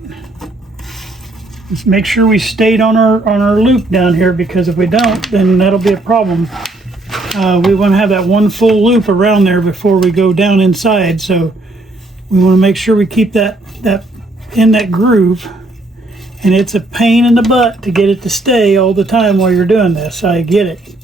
Just make sure we stayed on our loop down here, because if we don't, then that'll be a problem. We want to have that one full loop around there before we go down inside. So we want to make sure we keep that in that groove. And it's a pain in the butt to get it to stay all the time while you're doing this. I get it.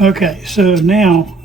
Okay, so now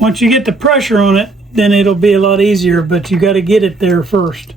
once you get the pressure on it, then it'll be a lot easier, but you got to get it there first.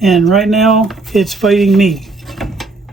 And right now it's fighting me.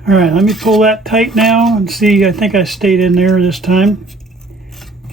All right, let me pull that tight now and see. I think I stayed in there this time.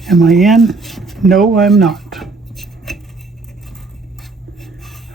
Am I in? No, I'm not.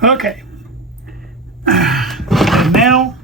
Okay. And now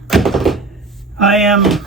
I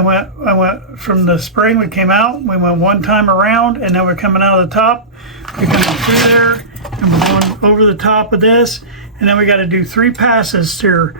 went from the spring. We came out. We went one time around, and now we're coming out of the top. We're coming through there, and we're going over the top of this, and then we got to do 3 passes here.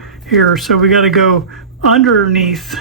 So we got to go underneath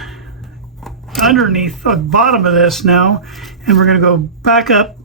the bottom of this now, and we're going to go back up.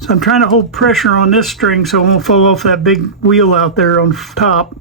So I'm trying to hold pressure on this string so it won't fall off that big wheel out there on top.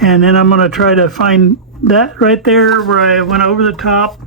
And then I'm going to try to find that right there where I went over the top.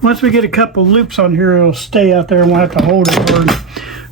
Once we get a couple loops on here, it'll stay out there and we'll have to hold it hard.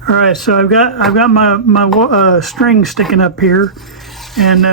All right, so I've got my string sticking up here, and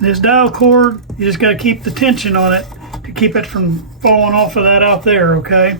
this dial cord, you just got to keep the tension on it to keep it from falling off of that out there, okay?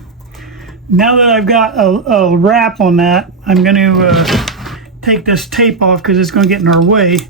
Now that I've got a wrap on that, I'm going to take this tape off because it's going to get in our way.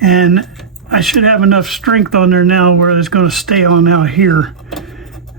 And I should have enough strength on there now where it's going to stay on out here.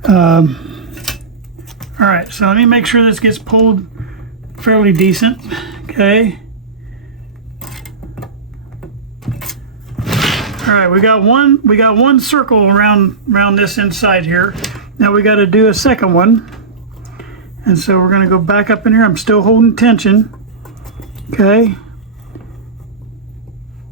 All right, so let me make sure this gets pulled fairly decent, okay? All right, we got one circle around this inside here. Now we got to do a second one. And so we're going to go back up in here. I'm still holding tension. Okay.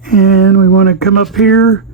And we want to come up here,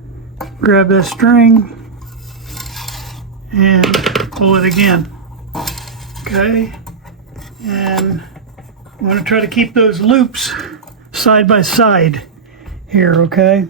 grab that string, and pull it again. Okay. And I want to try to keep those loops side by side here, okay?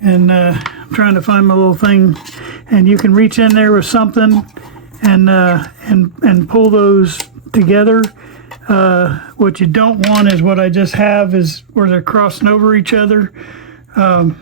And I'm trying to find my little thing. And you can reach in there with something and pull those together. What you don't want is what I just have is where they're crossing over each other. All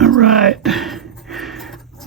right.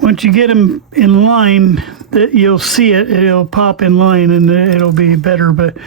Once you get them in line, that you'll see it'll pop in line and it'll be better. But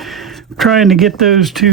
trying to get those to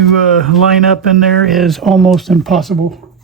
line up in there is almost impossible.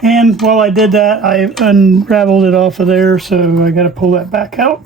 And while I did that, I unraveled it off of there, so I got to pull that back out.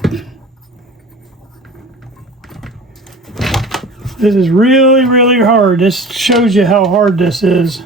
This is really, really hard. This shows you how hard this is.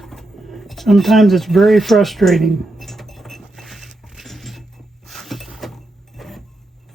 Sometimes it's very frustrating.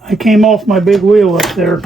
I came off my big wheel up there.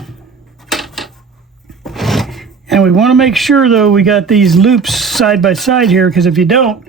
And we want to make sure, though, we got these loops side by side here, because if you don't,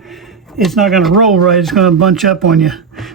it's not going to roll right. It's going to bunch up on you.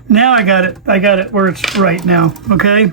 Now I got it where it's right now, okay?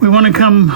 We want to come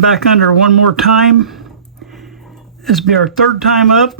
back under one more time. This will be our third time up.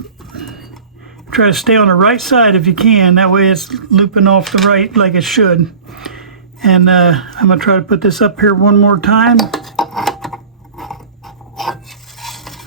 Try to stay on the right side if you can. That way it's looping off the right like it should. And I'm going to try to put this up here one more time.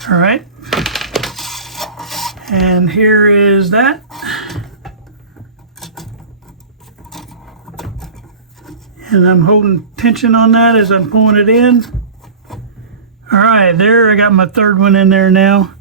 All right. And here is that. And I'm holding tension on that as I'm pulling it in. All right, there, I got my third one in there now.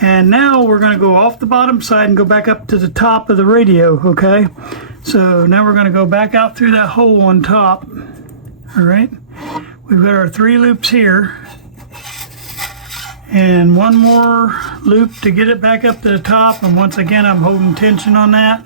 And now we're going to go off the bottom side and go back up to the top of the radio, okay? So now we're going to go back out through that hole on top. All right, we've got our 3 loops here. And one more loop to get it back up to the top. And once again, I'm holding tension on that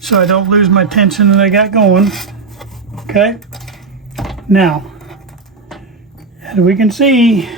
so I don't lose my tension that I got going. Okay. Now, as we can see,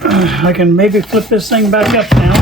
I can maybe flip this thing back up now.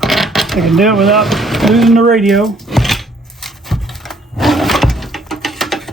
I can do it without losing the radio.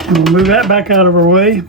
And we'll move that back out of our way.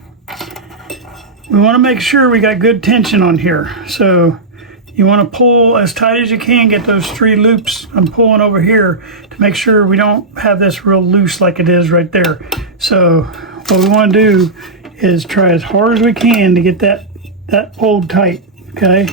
We want to make sure we got good tension on here. So you want to pull as tight as you can, get those 3 loops. I'm pulling over here to make sure we don't have this real loose like it is right there. So what we want to do is try as hard as we can to get that pulled tight, okay?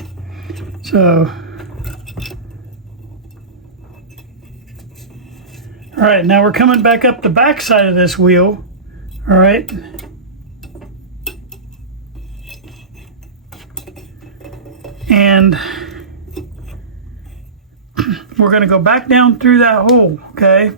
So, all right, now we're coming back up the back side of this wheel, all right? And we're going to go back down through that hole, okay?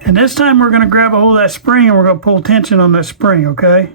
And this time we're going to grab a hold of that spring and we're going to pull tension on that spring, okay?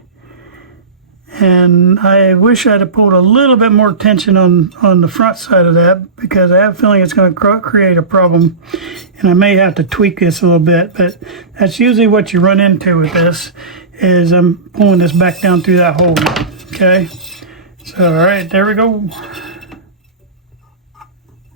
And I wish I'd have pulled a little bit more tension on the front side of that, because I have a feeling it's going to create a problem. And I may have to tweak this a little bit, but that's usually what you run into with this, is I'm pulling this back down through that hole, okay? So, all right, there we go.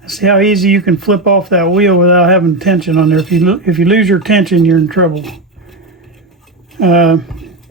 See how easy you can flip off that wheel without having tension on there. If you lose your tension, you're in trouble.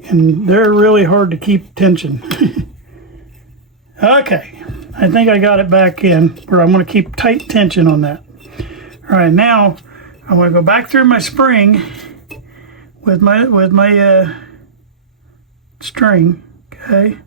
And they're really hard to keep tension. Okay, I think I got it back in where I'm going to keep tight tension on that. All right, now I'm going to go back through my spring with my string. Okay.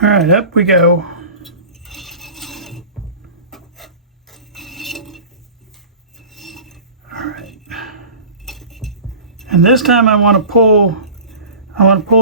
All right, up we go. All right. And this time I want to pull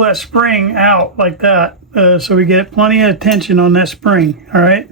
that spring out like that, so we get plenty of tension on that spring. All right.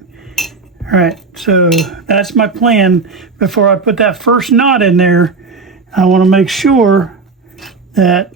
All right. So that's my plan. Before I put that first knot in there, I want to make sure that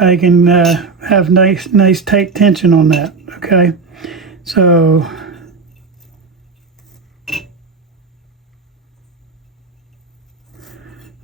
I can have nice tight tension on that. Okay, so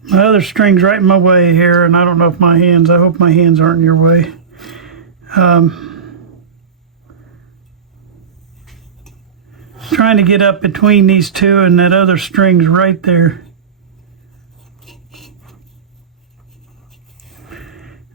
my other string's right in my way here, and I don't know if I hope my hands aren't in your way. Trying to get up between these two, and that other string's right there.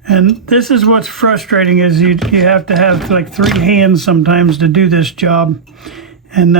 And this is what's frustrating, is you have to have like 3 hands sometimes to do this job. And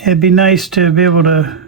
it'd be nice to be able to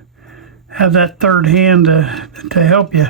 have that third hand to help you.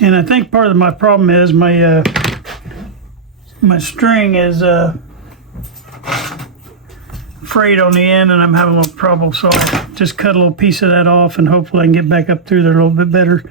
And I think part of my problem is my string is frayed on the end, and I'm having a little trouble, so I just cut a little piece of that off, and hopefully I can get back up through there a little bit better.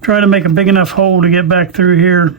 Try to make a big enough hole to get back through here.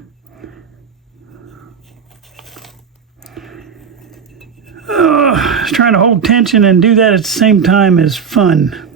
Trying to hold tension and do that at the same time is fun.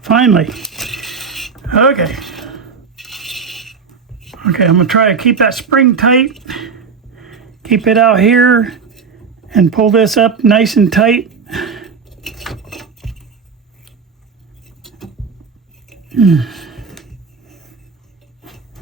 Finally. Okay. Okay, I'm going to try to keep that spring tight. Keep it out here and pull this up nice and tight.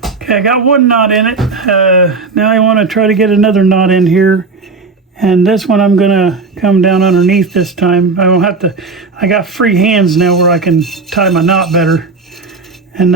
Okay, I got one knot in it. Now I want to try to get another knot in here. And this one I'm going to come down underneath this time. I don't have to, I got free hands now where I can tie my knot better. And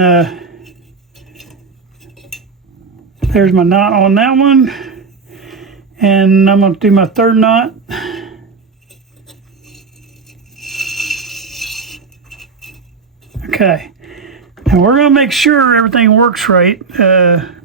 there's my knot on that one. And I'm going to do my third knot. Okay. Now we're going to make sure everything works right,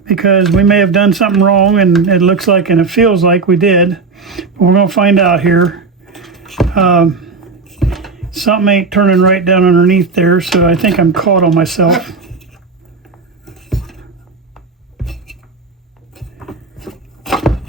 because we may have done something wrong, and it looks like and it feels like we did. But we're going to find out here. Something ain't turning right down underneath there, so I think I'm caught on myself.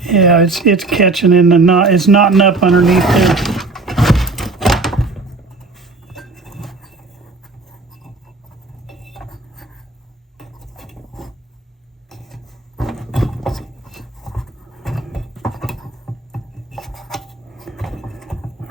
Yeah, it's catching in the knot. It's knotting up underneath there.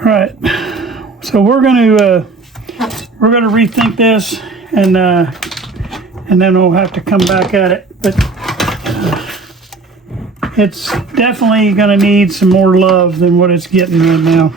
All right, so we're going to rethink this, and then we'll have to come back at it. But it's definitely going to need some more love than what it's getting right now.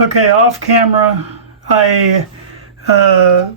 Okay, off camera, I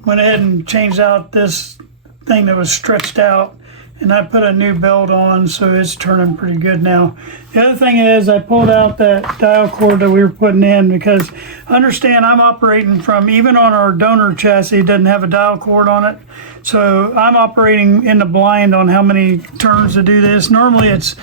went ahead and changed out this thing that was stretched out, and I put a new belt on, so it's turning pretty good now. The other thing is I pulled out that dial cord that we were putting in, because understand I'm operating from, even on our donor chassis, it doesn't have a dial cord on it, so I'm operating in the blind on how many turns to do this. Normally it's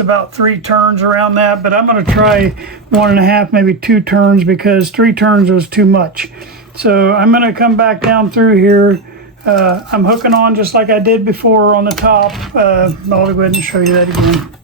about 3 turns around that, but I'm going to try 1.5, maybe 2 turns, because 3 turns was too much. So I'm going to come back down through here. I'm hooking on just like I did before on the top. I'll go ahead and show you that again.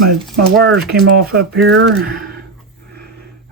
My wires came off up here.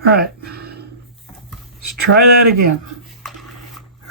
All right, let's try that again.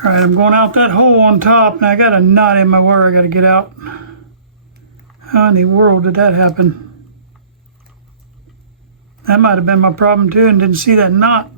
All right, I'm going out that hole on top, and I got a knot in my wire I got to get out. How in the world did that happen? That might have been my problem too, and didn't see that knot.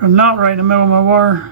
A knot right in the middle of my wire.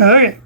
Okay.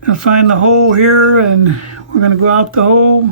Gonna find the hole here, and we're gonna go out the hole.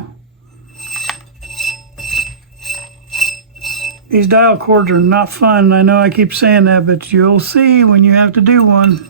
These dial cords are not fun. I know I keep saying that, but you'll see when you have to do one.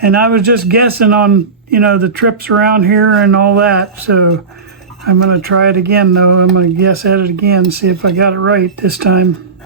And I was just guessing on, the trips around here and all that. So I'm gonna try it again though. I'm gonna guess at it again, see if I got it right this time.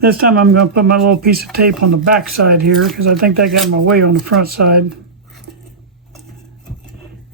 This time I'm gonna put my little piece of tape on the back side here, because I think that got in my way on the front side.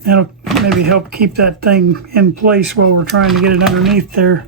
That'll maybe help keep that thing in place while we're trying to get it underneath there.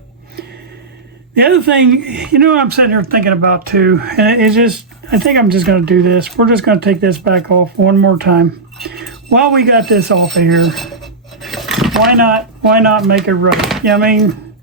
The other thing, what I'm sitting here thinking about too, and it's just, I think I'm just going to do this. We're just going to take this back off one more time. While we got this off of here, why not make it right? Yeah, I mean,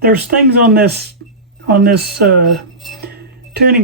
there's things on this tuning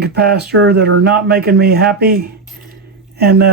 capacitor that are not making me happy, and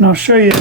I'll show you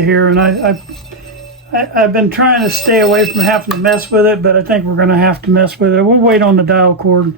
here. And I've been trying to stay away from having to mess with it, but I think we're going to have to mess with it. We'll wait on the dial cord.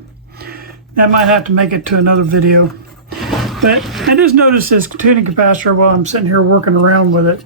That might have to make it to another video. But I just noticed this tuning capacitor while I'm sitting here working around with it.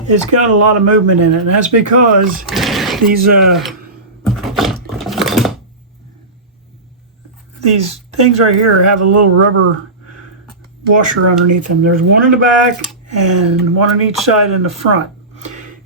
It's got a lot of movement in it, and that's because these things right here have a little rubber washer underneath them. There's one in the back and one on each side in the front.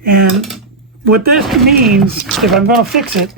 And what this means, if I'm going to fix it,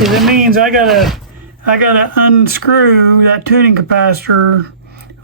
is it means I gotta unscrew that tuning capacitor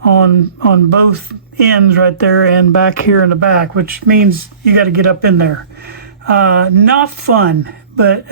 on both ends right there and back here in the back, which means you got to get up in there. Not fun, but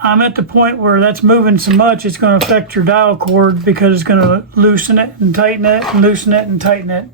I'm at the point where that's moving so much it's going to affect your dial cord, because it's going to loosen it and tighten it and loosen it and tighten it.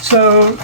So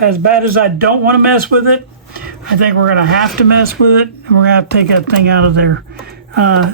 as bad as I don't want to mess with it, I think we're going to have to mess with it, and we're going to have to take that thing out of there.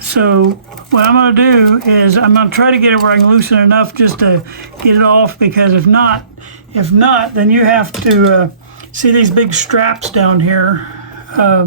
So what I'm going to do is I'm going to try to get it where I can loosen it enough just to get it off, because if not, then you have to see these big straps down here. I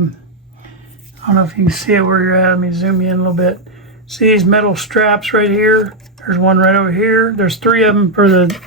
don't know if you can see it where you're at. Let me zoom you in a little bit. See these metal straps right here? There's one right over here. There's 3 of them for the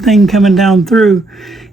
thing coming down through,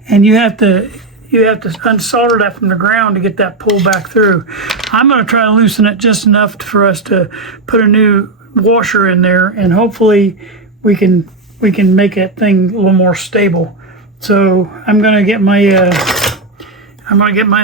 and you have to unsolder that from the ground to get that pull back through. I'm going to try to loosen it just enough for us to put a new washer in there, and hopefully we can make that thing a little more stable. So I'm going to get my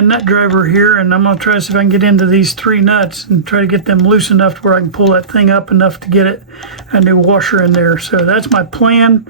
nut driver here, and I'm going to try to see if I can get into these 3 nuts and try to get them loose enough to where I can pull that thing up enough to get a new washer in there. So that's my plan.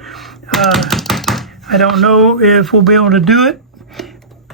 I don't know if we'll be able to do it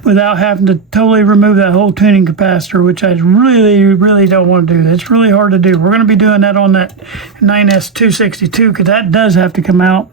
without having to totally remove that whole tuning capacitor, which I really don't want to do. It's really hard to do. We're going to be doing that on that 9S262, because that does have to come out.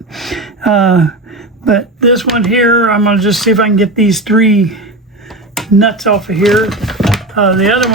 But this one here, I'm going to just see if I can get these 3 nuts off of here. The other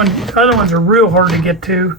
ones are real hard to get to.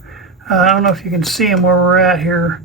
I don't know if you can see them where we're at here,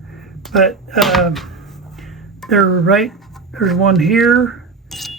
but they're right. There's one here,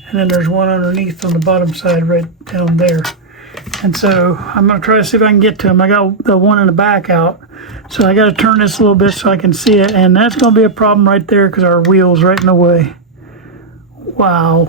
and then there's one underneath on the bottom side right down there. And so I'm going to try to see if I can get to them. I got the one in the back out, so I got to turn this a little bit so I can see it, and that's going to be a problem right there because our wheel's right in the way. Wow.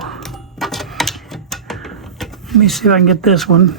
Let me see if I can get this one.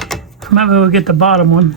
I might be able to get the bottom one.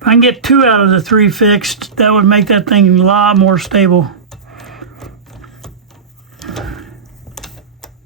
If I can get 2 out of the 3 fixed, that would make that thing a lot more stable.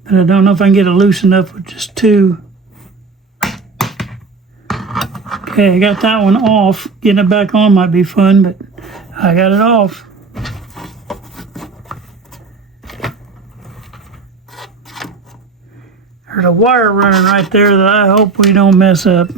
But I don't know if I can get it loose enough with just 2. Okay, I got that one off. Getting it back on might be fun, but I got it off. There's a wire running right there that I hope we don't mess up.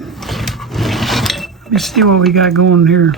Let me see what we got going here.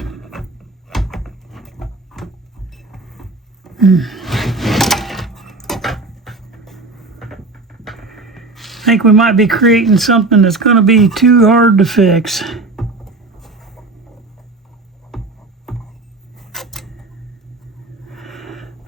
think we might be creating something that's going to be too hard to fix.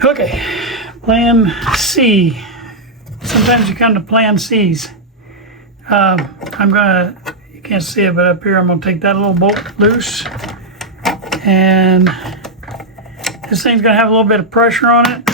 Okay, plan C. Sometimes you come to plan C's. You can't see it, but up here I'm gonna take that little bolt loose. And this thing's gonna have a little bit of pressure on it.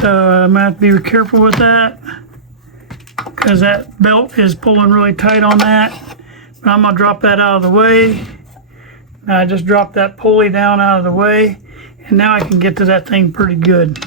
So I'm gonna have to be careful with that because that belt is pulling really tight on that. But I'm gonna drop that out of the way. Now I just dropped that pulley down out of the way. And now I can get to that thing pretty good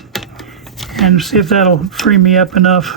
and see if that'll free me up enough.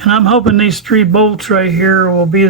And I'm hoping these 3 bolts right here will be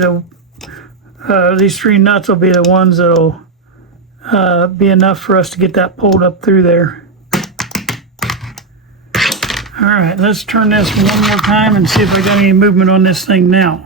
these 3 nuts will be the ones that'll be enough for us to get that pulled up through there. All right, let's turn this one more time and see if I got any movement on this thing now.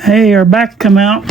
Hey, our back come out.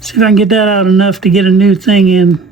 See if I can get that out enough to get a new thing in.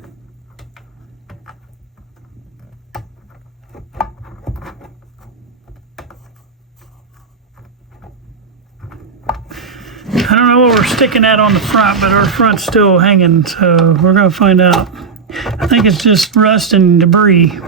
I don't know what we're sticking at on the front, but our front's still hanging, so we're going to find out. I think it's just rust and debris.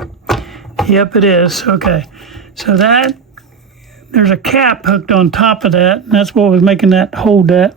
Yep, it is. Okay, so there's a cap hooked on top of that, and that's what was making that hold that.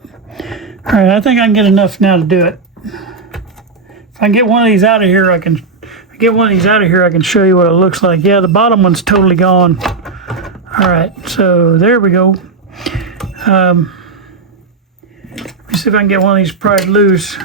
All right, I think I can get enough now to do it. If I can get one of these out of here, I can show you what it looks like. Yeah, the bottom one's totally gone. All right, so there we go. Let me see if I can get one of these pried loose.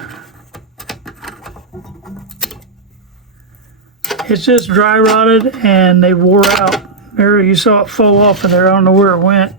It's just dry rotted and they wore out. There, you saw it fall off of there. I don't know where it went.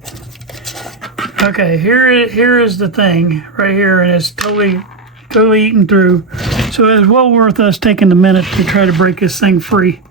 Okay, here is the thing right here, and it's totally eaten through. So it's well worth us taking a minute to try to break this thing free.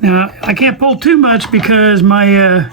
Now I can't pull too much because my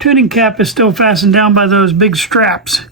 tuning cap is still fastened down by those big straps.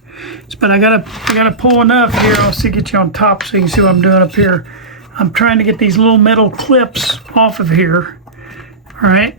But I gotta pull enough here. I'll see get you on top so you can see what I'm doing up here. I'm trying to get these little metal clips off of here. All right.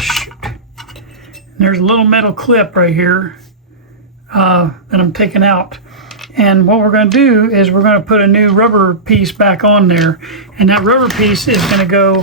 Shoot. There's a little metal clip right here that I'm taking out. And what we're going to do is we're going to put a new rubber piece back on there. And that rubber piece is going to go,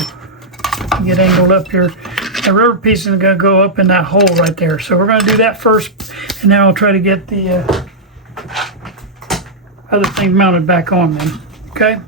get angled up here. That rubber piece is going to go up in that hole right there. So we're going to do that first, and then I'll try to get the other thing mounted back on then. Okay?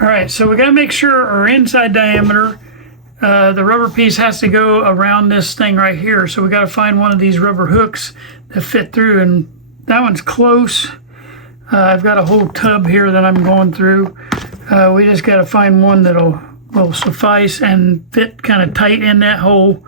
All right, so we got to make sure our inside diameter, the rubber piece has to go around this thing right here. So we got to find one of these rubber hooks that fit through, and that one's close. I've got a whole tub here that I'm going through. We just got to find one that'll will suffice and fit kind of tight in that hole.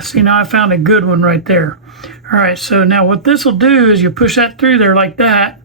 See, now I found a good one right there. All right, so now what this will do is you push that through there like that,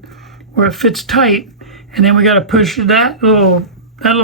where it fits tight, and then we got to push that little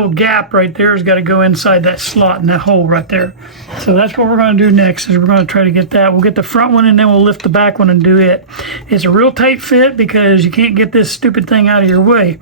gap right there has got to go inside that slot in that hole right there. So that's what we're going to do next, is we're going to try to get that. We'll get the front one and then we'll lift the back one and do it. It's a real tight fit because you can't get this stupid thing out of your way.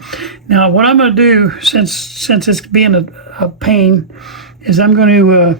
Now what I'm going to do, since it's being a pain, is I'm going to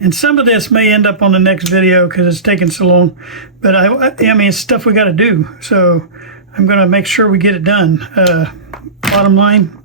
and some of this may end up on the next video because it's taking so long, but I mean, it's stuff we got to do, so I'm going to make sure we get it done. Bottom line,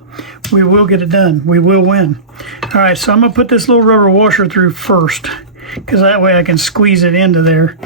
we will get it done. We will win. All right, so I'm going to put this little rubber washer through first, because that way I can squeeze it into there.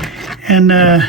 And I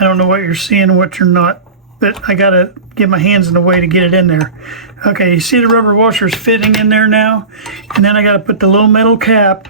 don't know what you're seeing and what you're not, but I got to get my hands in the way to get it in there. Okay, you see the rubber washer's fitting in there now, and then I got to put the little metal cap,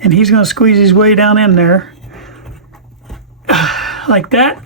and he's going to squeeze his way down in there like that.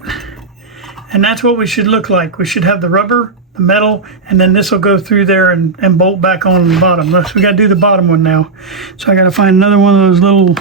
And that's what we should look like. We should have the rubber, the metal, and then this will go through there and bolt back on the bottom. So we got to do the bottom one now. So I got to find another one of those little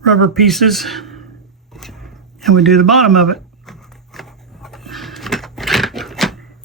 rubber pieces, and we do the bottom of it.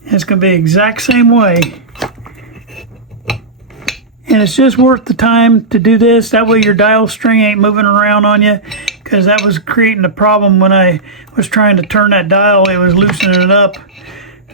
And it's going to be the exact same way. And it's just worth the time to do this. That way your dial string ain't moving around on you, because that was creating a problem when I was trying to turn that dial. It was loosening it up.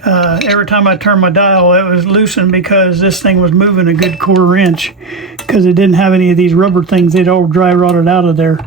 every time I turned my dial, it was loosened because this thing was moving a good 1/4 inch because it didn't have any of these rubber things. They'd all dry rotted out of there.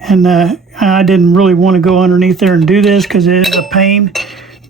And I didn't really want to go underneath there and do this because it is a pain,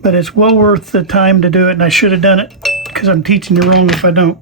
but it's well worth the time to do it, and I should have done it because I'm teaching you wrong if I don't.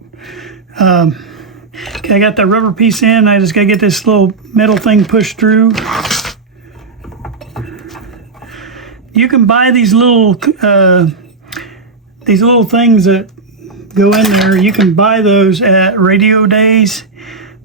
Okay, I got that rubber piece in. I just got to get this little metal thing pushed through. You can buy these little things that go in there. You can buy those at Radio Days,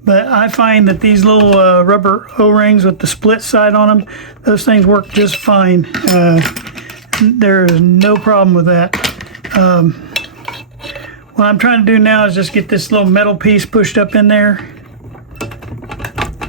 but I find that these little rubber O-rings with the split side on them, those things work just fine. There is no problem with that. What I'm trying to do now is just get this little metal piece pushed up in there,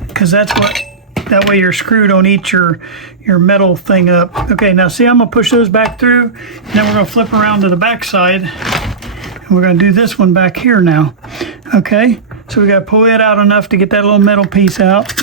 because that way your screw don't eat your metal thing up. Okay, now see, I'm gonna push those back through, and then we're gonna flip around to the back side, and we're gonna do this one back here now. Okay, so we gotta pull it out enough to get that little metal piece out.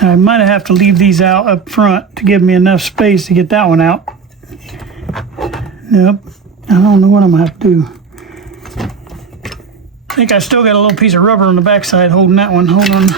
I might have to leave these out up front to give me enough space to get that one out. Nope, I don't know what I'm gonna have to do. I think I still got a little piece of rubber on the back side holding that one. Hold on.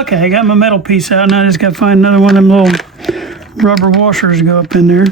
Okay, I got my metal piece out. Now I just got to find another one of them little rubber washers to go up in there.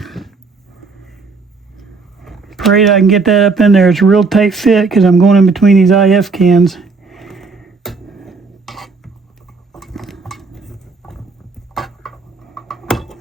Pray I can get that up in there. It's a real tight fit because I'm going in between these IF cans.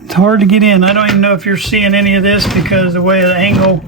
It's hard to get in. I don't even know if you're seeing any of this because the way the angle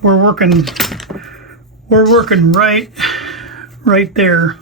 we're working right there.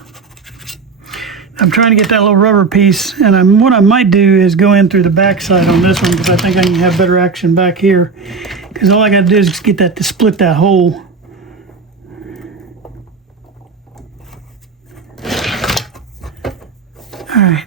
I'm trying to get that little rubber piece, and what I might do is go in through the back side on this one because I think I can have better action back here, because all I got to do is just get that to split that hole. Alright.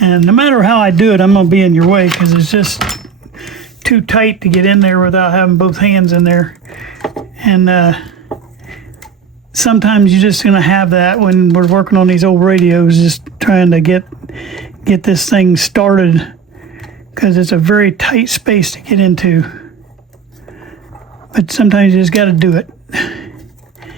And no matter how I do it, I'm going to be in your way because it's just too tight to get in there without having both hands in there. And sometimes you're just going to have that when we're working on these old radios, just trying to get this thing started because it's a very tight space to get into. But sometimes you just got to do it.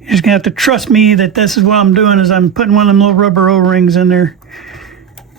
You're just going to have to trust me that this is what I'm doing, is I'm putting one of them little rubber O-rings in there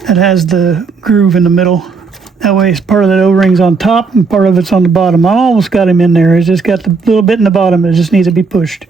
that has the groove in the middle. That way it's part of that O-ring's on top and part of it's on the bottom. I almost got him in there. It's just got the little bit in the bottom. It just needs to be pushed.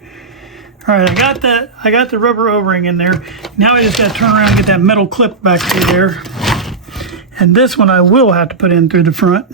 All right, I got the rubber O-ring in there. Now I just got to turn around and get that metal clip back through there. And this one I will have to put in through the front.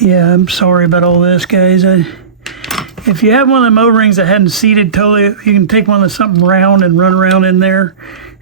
Yeah, I'm sorry about all this, guys. If you have one of them O-rings that hadn't seated totally, you can take one that's something round and run around in there,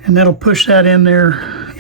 and that'll push that in there,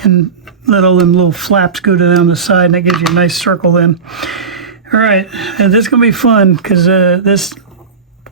and let all them little flaps go down the side, and that gives you a nice circle then. All right, and this is going to be fun because this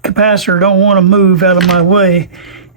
capacitor don't want to move out of my way,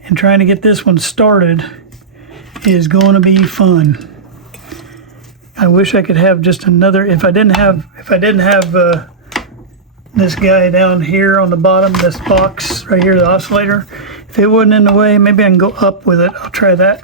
and trying to get this one started is going to be fun. I wish I could have just another. If I didn't have this guy down here on the bottom, this box right here, the oscillator. If it wasn't in the way, maybe I can go up with it. I'll try that.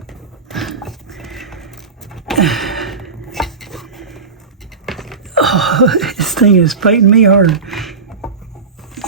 Oh, this thing is fighting me hard.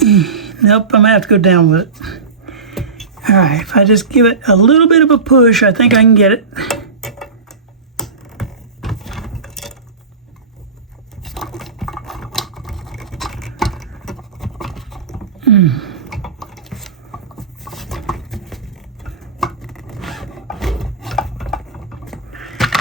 Nope, I'm gonna have to go down with it. All right, if I just give it a little bit of a push, I think I can get it.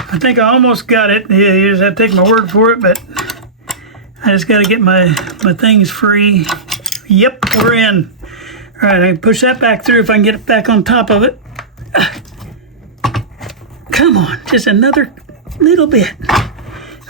I think I almost got it. Yeah, you just have to take my word for it, but I just got to get my things free. Yep, we're in. All right, I can push that back through if I can get it back on top of it. Come on, just another little bit.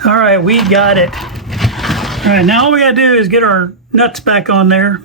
All right, we got it. All right, now all we got to do is get our nuts back on there.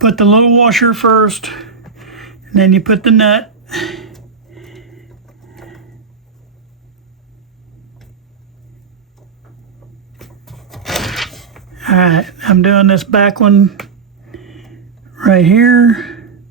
Put the little washer first, and then you put the nut. All right, I'm doing this back one right here.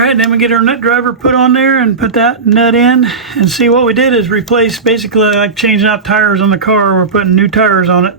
All right, then we get our nut driver put on there and put that nut in. And see, what we did is replace, basically like changing out tires on the car. We're putting new tires on it.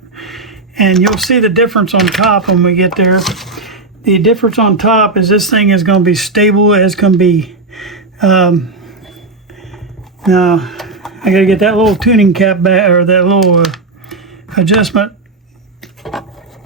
And you'll see the difference on top when we get there. The difference on top is this thing is going to be stable as can be. Now, I got to get that little tuning cap back, or that little adjustment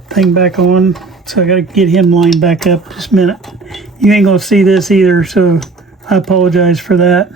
thing back on. So I got to get him lined back up just a minute. You ain't going to see this either, so I apologize for that.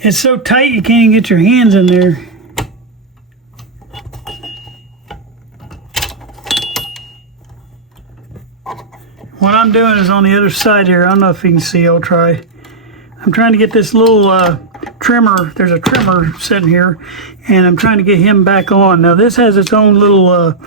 It's so tight you can't even get your hands in there. What I'm doing is on the other side here. I don't know if you can see. I'll try. I'm trying to get this little trimmer. There's a trimmer sitting here, and I'm trying to get him back on. Now this has its own little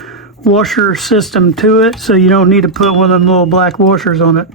washer system to it, so you don't need to put one of them little black washers on it.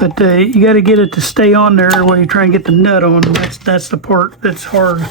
But you got to get it to stay on there while you're trying to get the nut on. That's the part that's hard.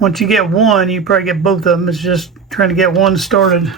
Once you get one, you probably get both of them. It's just trying to get one started.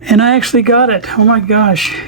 And I actually got it. Oh my gosh.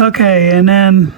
Okay, and then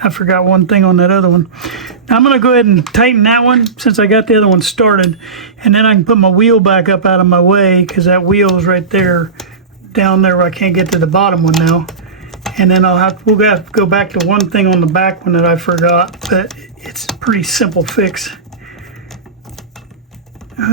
I forgot one thing on that other one. Now I'm going to go ahead and tighten that one since I got the other one started. And then I can put my wheel back up out of my way because that wheel is right there, down there where I can't get to the bottom one now. And then we'll have to go back to one thing on the back one that I forgot, but it's a pretty simple fix.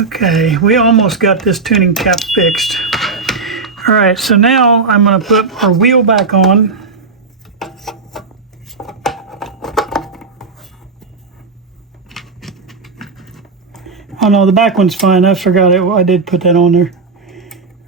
Okay, we almost got this tuning cap fixed. All right, so now I'm going to put our wheel back on. Oh no, the back one's fine. I forgot it. I did put that on there.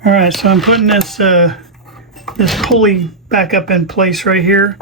All right, so I'm putting this this pulley back up in place right here,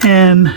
and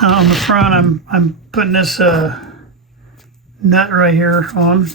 on the front I'm putting this nut right here on.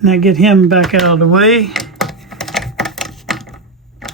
And I get him back out of the way.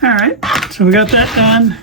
All right, so we got that done.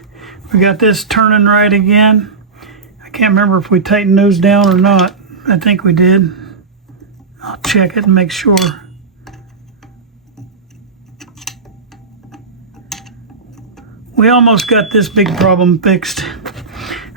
We got this turning right again. I can't remember if we tightened those down or not. I think we did. I'll check it and make sure. We almost got this big problem fixed.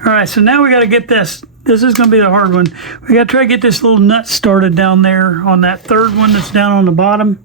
All right, so now we got to get this. This is going to be the hard one. We got to try to get this little nut started down there on that third one that's down on the bottom.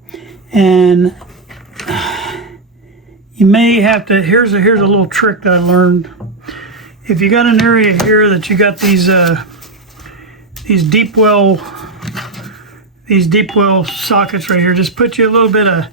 And you may have to, here's a little trick that I learned. If you got an area here that you got these deep well sockets right here, just put you a little bit of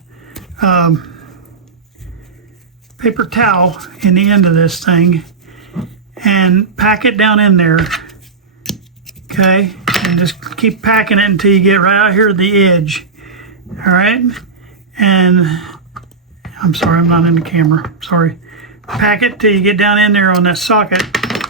paper towel in the end of this thing and pack it down in there. Okay, and just keep packing it until you get right out here at the edge. All right, and I'm sorry, I'm not in the camera. Sorry. Pack it till you get down in there on that socket,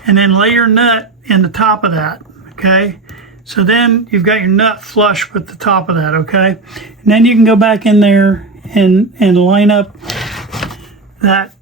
and then lay your nut in the top of that. Okay, so then you've got your nut flush with the top of that. Okay, and then you can go back in there and line up that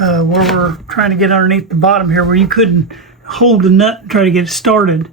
where we're trying to get underneath the bottom here, where you couldn't hold the nut and try to get it started.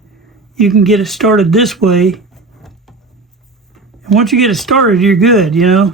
You can get it started this way, and once you get it started, you're good. You know,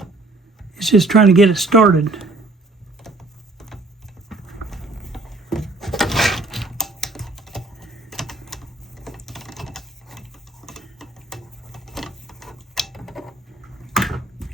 it's just trying to get it started.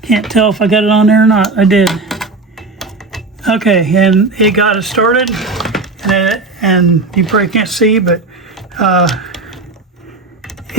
Can't tell if I got it on there or not. I did. Okay, and it got it started, and you probably can't see, but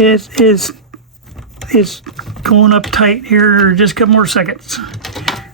it's going up tight here. Just a couple more seconds.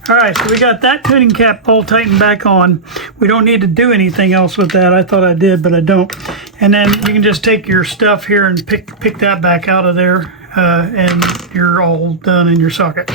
All right, so we got that tuning cap all tightened back on. We don't need to do anything else with that. I thought I did, but I don't. And then you can just take your stuff here and pick that back out of there, and you're all done in your socket.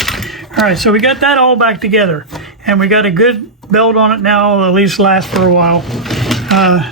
All right, so we got that all back together, and we got a good belt on it now. It'll at least last for a while.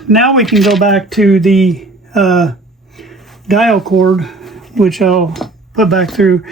Now we can go back to the dial cord, which I'll put back through,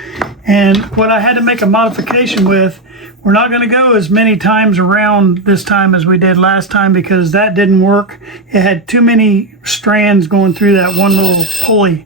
And what I had to make a modification with, we're not going to go as many times around this time as we did last time because that didn't work. It had too many strands going through that one little pulley.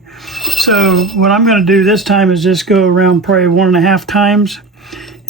So what I'm going to do this time is just go around probably 1.5 times,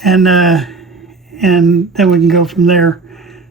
and then we can go from there.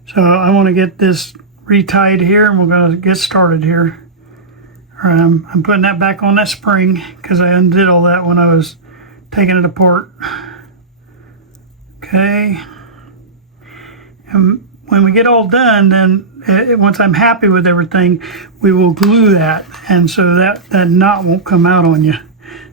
So I want to get this retied here, and we're going to get started here. All right, I'm putting that back on that spring because I undid all that when I was taking it apart. Okay. And when we get all done, then once I'm happy with everything, we will glue that, and so that knot won't come out on you.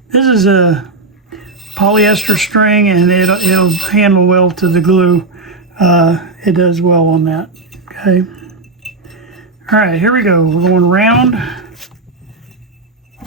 This is a polyester string, and it'll handle well to the glue. It does well on that. Okay. All right, here we go. We're going round. I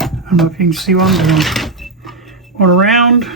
don't know if you can see what I'm doing. Going around,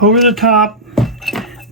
over the top.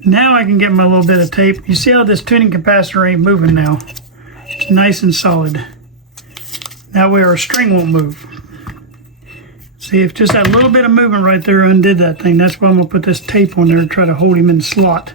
Now I can get my little bit of tape. You see how this tuning capacitor ain't moving now? It's nice and solid. That way our string won't move. See, if just that little bit of movement right there undid that thing. That's why I'm going to put this tape on there and try to hold him in the slot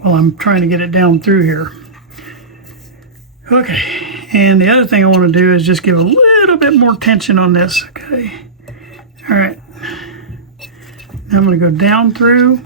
while I'm trying to get it down through here. Okay, and the other thing I want to do is just give a little bit more tension on this. Okay, all right. Now I'm going to go down through.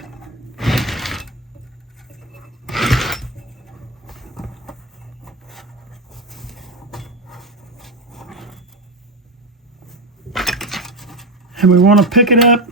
And we want to pick it up.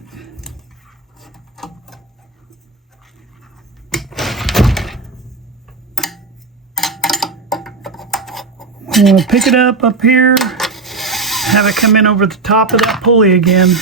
We want to pick it up here, have it come in over the top of that pulley again,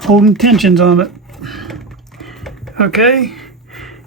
holding tensions on it. Okay,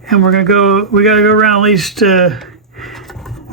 and we got to go around at least, well,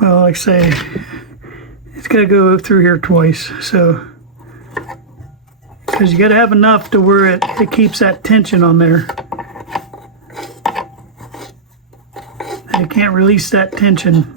like I say, it's got to go through here twice. So, because you got to have enough to where it keeps that tension on there. And you can't release that tension.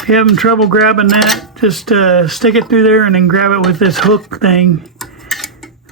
If you're having trouble grabbing that, just stick it through there and then grab it with this hook thing.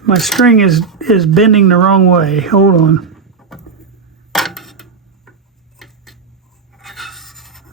My string is bending the wrong way. Hold on.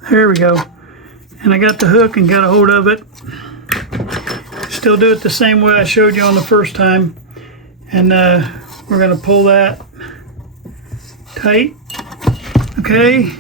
There we go. And I got the hook and got a hold of it. Still do it the same way I showed you on the first time. And we're going to pull that tight. Okay.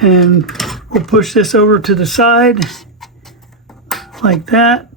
And we'll push this over to the side like that.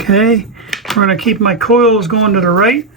Okay. We're going to keep my coils going to the right.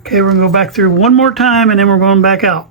Okay, we're going to go back through one more time, and then we're going back out.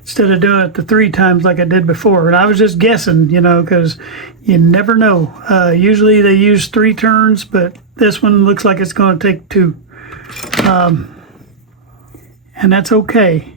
Instead of doing it the 3 times like I did before. And I was just guessing, you know, because you never know. Usually they use 3 turns, but this one looks like it's going to take 2. And that's okay.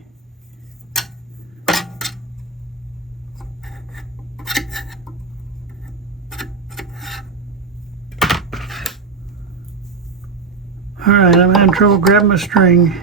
All right, I'm having trouble grabbing my string.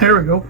There we go.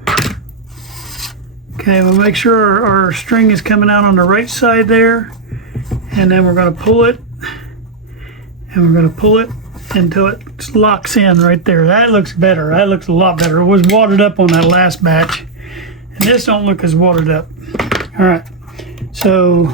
Okay, we'll make sure our string is coming out on the right side there, and then we're going to pull it, and we're going to pull it until it locks in right there. That looks better. That looks a lot better. It was watered up on that last batch, and this don't look as watered up. All right, so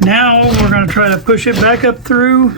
now we're going to try to push it back up through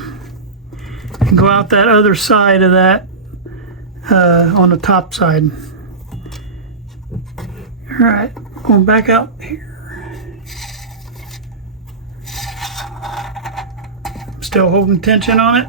and go out that other side of that. On the top side. All right, going back out here. I'm still holding tension on it.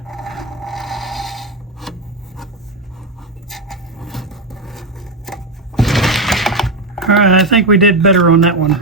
All right, I think we did better on that one.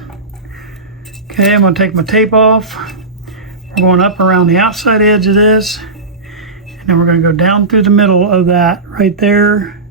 Okay, I'm going to take my tape off. We're going up around the outside edge of this. And then we're going to go down through the middle of that right there.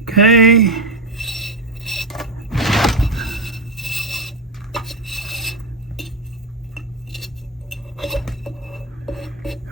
Okay.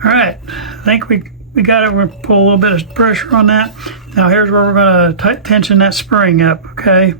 All right. I think we got it. We're going to pull a little bit of pressure on that. Now here's where we're going to tension that spring up, okay?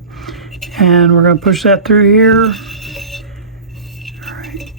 And we're going to push that through here. All right.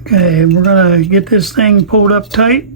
Okay, we're going to get this thing pulled up tight.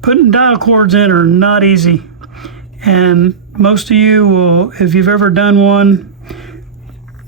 Putting dial cords in are not easy, and most of you will, if you've ever done one,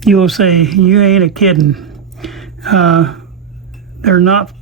you will say, you ain't a kidding. They're not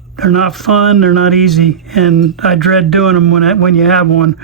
fun, they're not easy, and I dread doing them when you have one,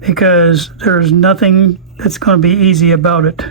because there's nothing that's going to be easy about it.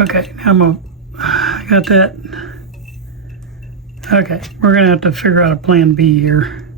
Okay, I got that. Okay, we're going to have to figure out a plan B here.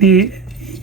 You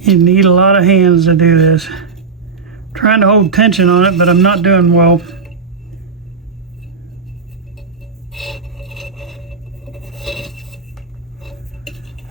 need a lot of hands to do this. I'm trying to hold tension on it, but I'm not doing well.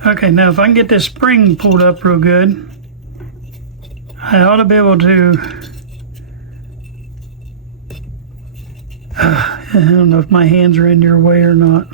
Okay, now if I can get this spring pulled up real good, I ought to be able to... I don't know if my hands are in your way or not.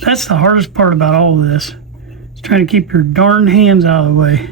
That's the hardest part about all of this. Is trying to keep your darn hands out of the way.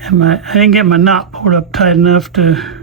And I didn't get my knot pulled up tight enough to...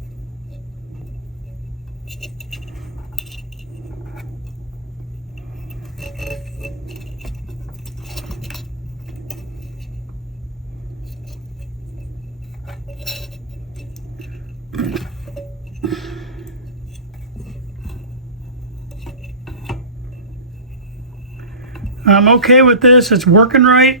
I'm okay with this. It's working right.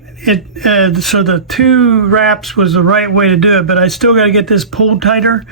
So the 2 wraps was the right way to do it, but I still got to get this pulled tighter,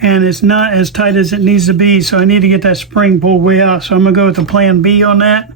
and it's not as tight as it needs to be, so I need to get that spring pulled way out. So I'm going to go with the plan B on that.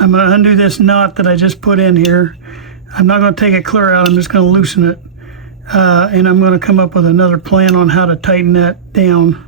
I'm going to undo this knot that I just put in here. I'm not going to take it clear out. I'm just going to loosen it, and I'm going to come up with another plan on how to tighten that down.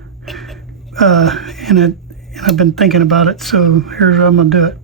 And I've been thinking about it, so here's how I'm going to do it.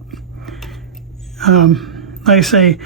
Like I say,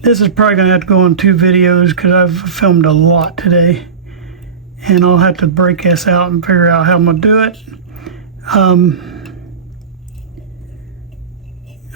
this is probably going to have to go on 2 videos because I've filmed a lot today, and I'll have to break this out and figure out how I'm going to do it.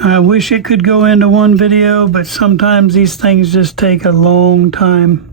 I wish it could go into 1 video, but sometimes these things just take a long time.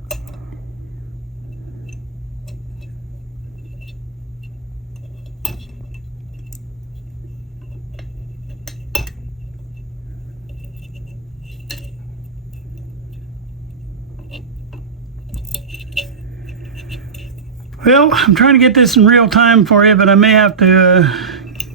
Well, I'm trying to get this in real time for you, but I may have to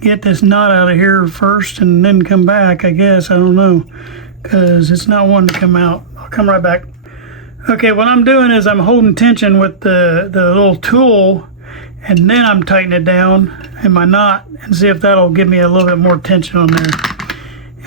get this knot out of here first and then come back, I guess. I don't know, because it's not wanting to come out. I'll come right back. Okay, what I'm doing is I'm holding tension with the little tool, and then I'm tightening it down in my knot and see if that'll give me a little bit more tension on there.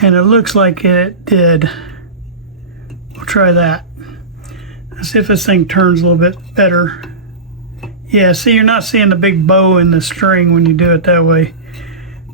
And it looks like it did. We'll try that. Let's see if this thing turns a little bit better. Yeah, see, you're not seeing the big bow in the string when you do it that way,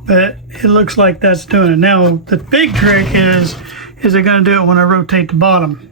but it looks like that's doing it. Now, the big trick is it going to do it when I rotate the bottom?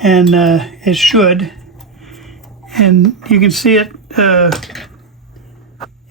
And it should. And you can see it. You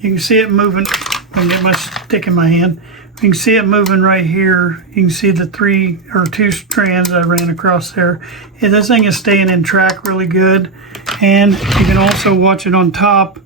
can see it moving. I can get my stick in my hand. You can see it moving right here. You can see the 3 or 2 strands I ran across there. Yeah, this thing is staying in track really good. And you can also watch it on top.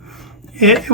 Its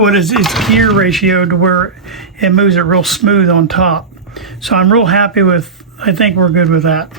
gear ratio to where it moves it real smooth on top. So I'm real happy with, I think we're good with that.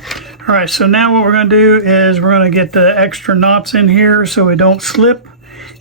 All right, so now what we're gonna do is we're gonna get the extra knots in here so we don't slip.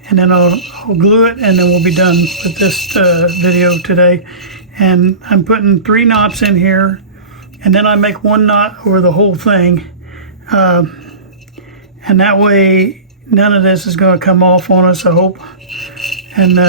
And then I'll glue it, and then we'll be done with this video today. And I'm putting 3 knots in here, and then I make 1 knot over the whole thing. And that way none of this is going to come off on us, I hope. And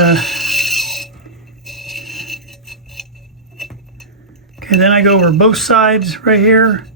okay, then I go over both sides right here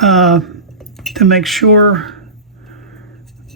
to make sure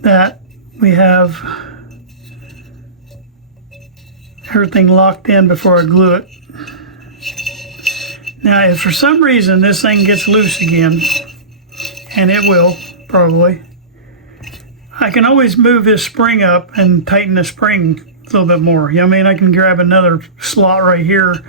that we have everything locked in before I glue it. Now, if for some reason this thing gets loose again, and it will probably, I can always move this spring up and tighten the spring a little bit more. You know what I mean? I can grab another slot right here.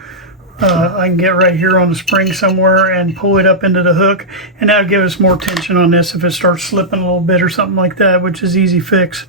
I can get right here on the spring somewhere and pull it up into the hook, and that'll give us more tension on this if it starts slipping a little bit or something like that, which is easy fix.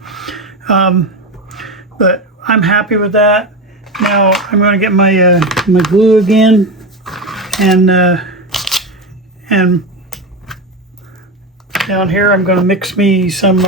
But I'm happy with that. Now I'm going to get my my glue again, and down here I'm going to mix me some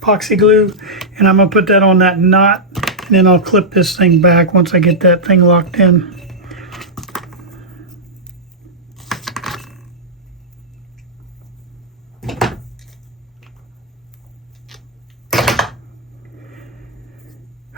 epoxy glue, and I'm going to put that on that knot, and then I'll clip this thing back once I get that thing locked in.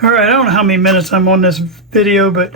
All right, I don't know how many minutes I'm on this video, but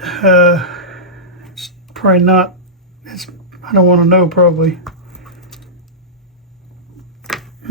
it's probably not, I don't want to know probably.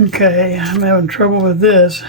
Okay, I'm having trouble with this.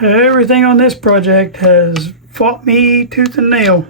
Everything on this project has fought me tooth and nail.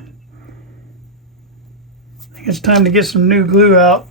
I think it's time to get some new glue out.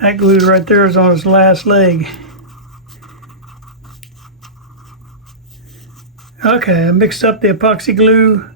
That glue right there is on its last leg. Okay, I mixed up the epoxy glue,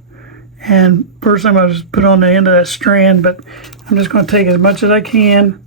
and first I'm going to just put on the end of that strand, but I'm just going to take as much as I can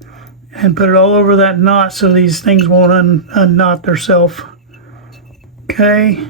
and put it all over that knot so these things won't unknot themselves. Okay.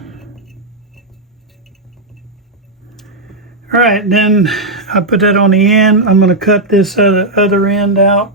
All right, then I put that on the end. I'm going to cut this other end out.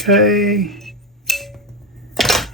Okay.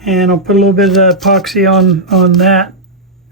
And I'll put a little bit of epoxy on that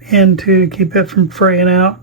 end to keep it from fraying out.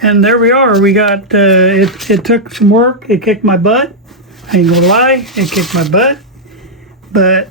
And there we are. We got, it took some work. It kicked my butt. I ain't gonna lie, it kicked my butt. But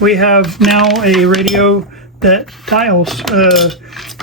we have now a radio that dials.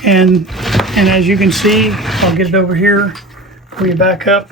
And as you can see, I'll get it over here, pull you back up,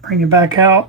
bring it back out.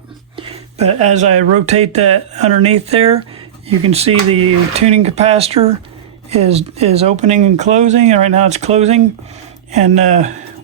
But as I rotate that underneath there, you can see the tuning capacitor is opening and closing. And right now it's closing, and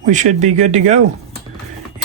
we should be good to go.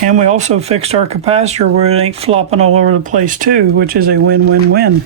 And we also fixed our capacitor where it ain't flopping all over the place too, which is a win-win-win.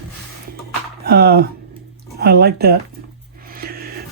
I like that.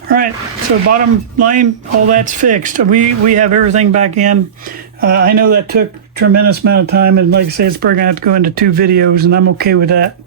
All right, so bottom line, all that's fixed. We have everything back in. I know that took a tremendous amount of time, and like I said, it's probably gonna have to go into 2 videos, and I'm okay with that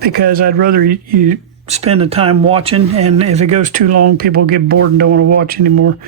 because I'd rather you spend the time watching, and if it goes too long, people get bored and don't want to watch anymore.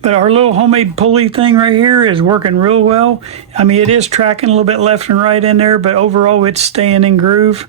But our little homemade pulley thing right here is working real well. I mean, it is tracking a little bit left and right in there, but overall it's staying in groove.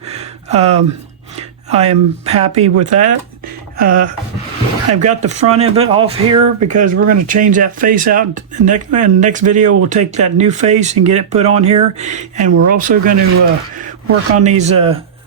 I am happy with that. I've got the front of it off here because we're going to change that face out. In the next video, we'll take that new face and get it put on here. And we're also going to work on these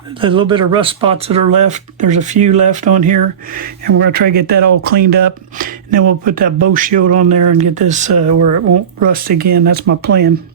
the little bit of rust spots that are left. There's a few left on here, and we're going to try to get that all cleaned up. And then we'll put that bow shield on there and get this where it won't rust again. That's my plan.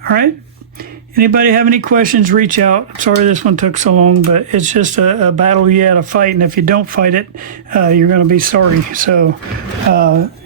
All right. Anybody have any questions, reach out. Sorry this one took so long, but it's just a battle you had to fight, and if you don't fight it, you're going to be sorry. So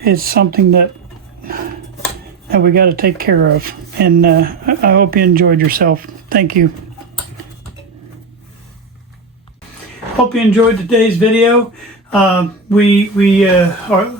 it's something that we got to take care of. And I hope you enjoyed yourself. Thank you. Hope you enjoyed today's video. We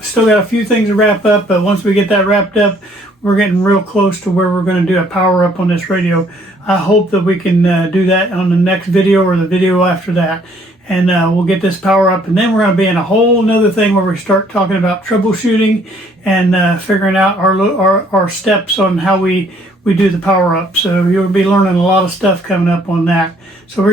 still got a few things to wrap up, but once we get that wrapped up, we're getting real close to where we're going to do a power up on this radio. I hope that we can do that on the next video or the video after that. And we'll get this power up, and then we're going to be in a whole nother thing where we start talking about troubleshooting and figuring out our steps on how we do the power up. So you'll be learning a lot of stuff coming up on that. So we're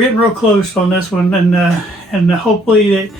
getting real close on this one, and hopefully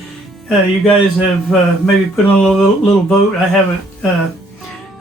that you guys have maybe put in a little vote. I haven't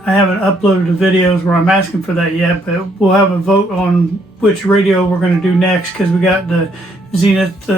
I haven't uploaded the videos where I'm asking for that yet, but we'll have a vote on which radio we're going to do next, because we got the Zenith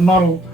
model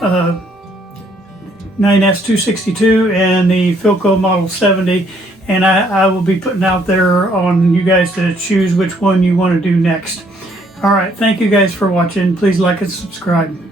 9S262 and the Philco model 70, and I will be putting out there on you guys to choose which one you want to do next. All right, thank you guys for watching. Please like and subscribe.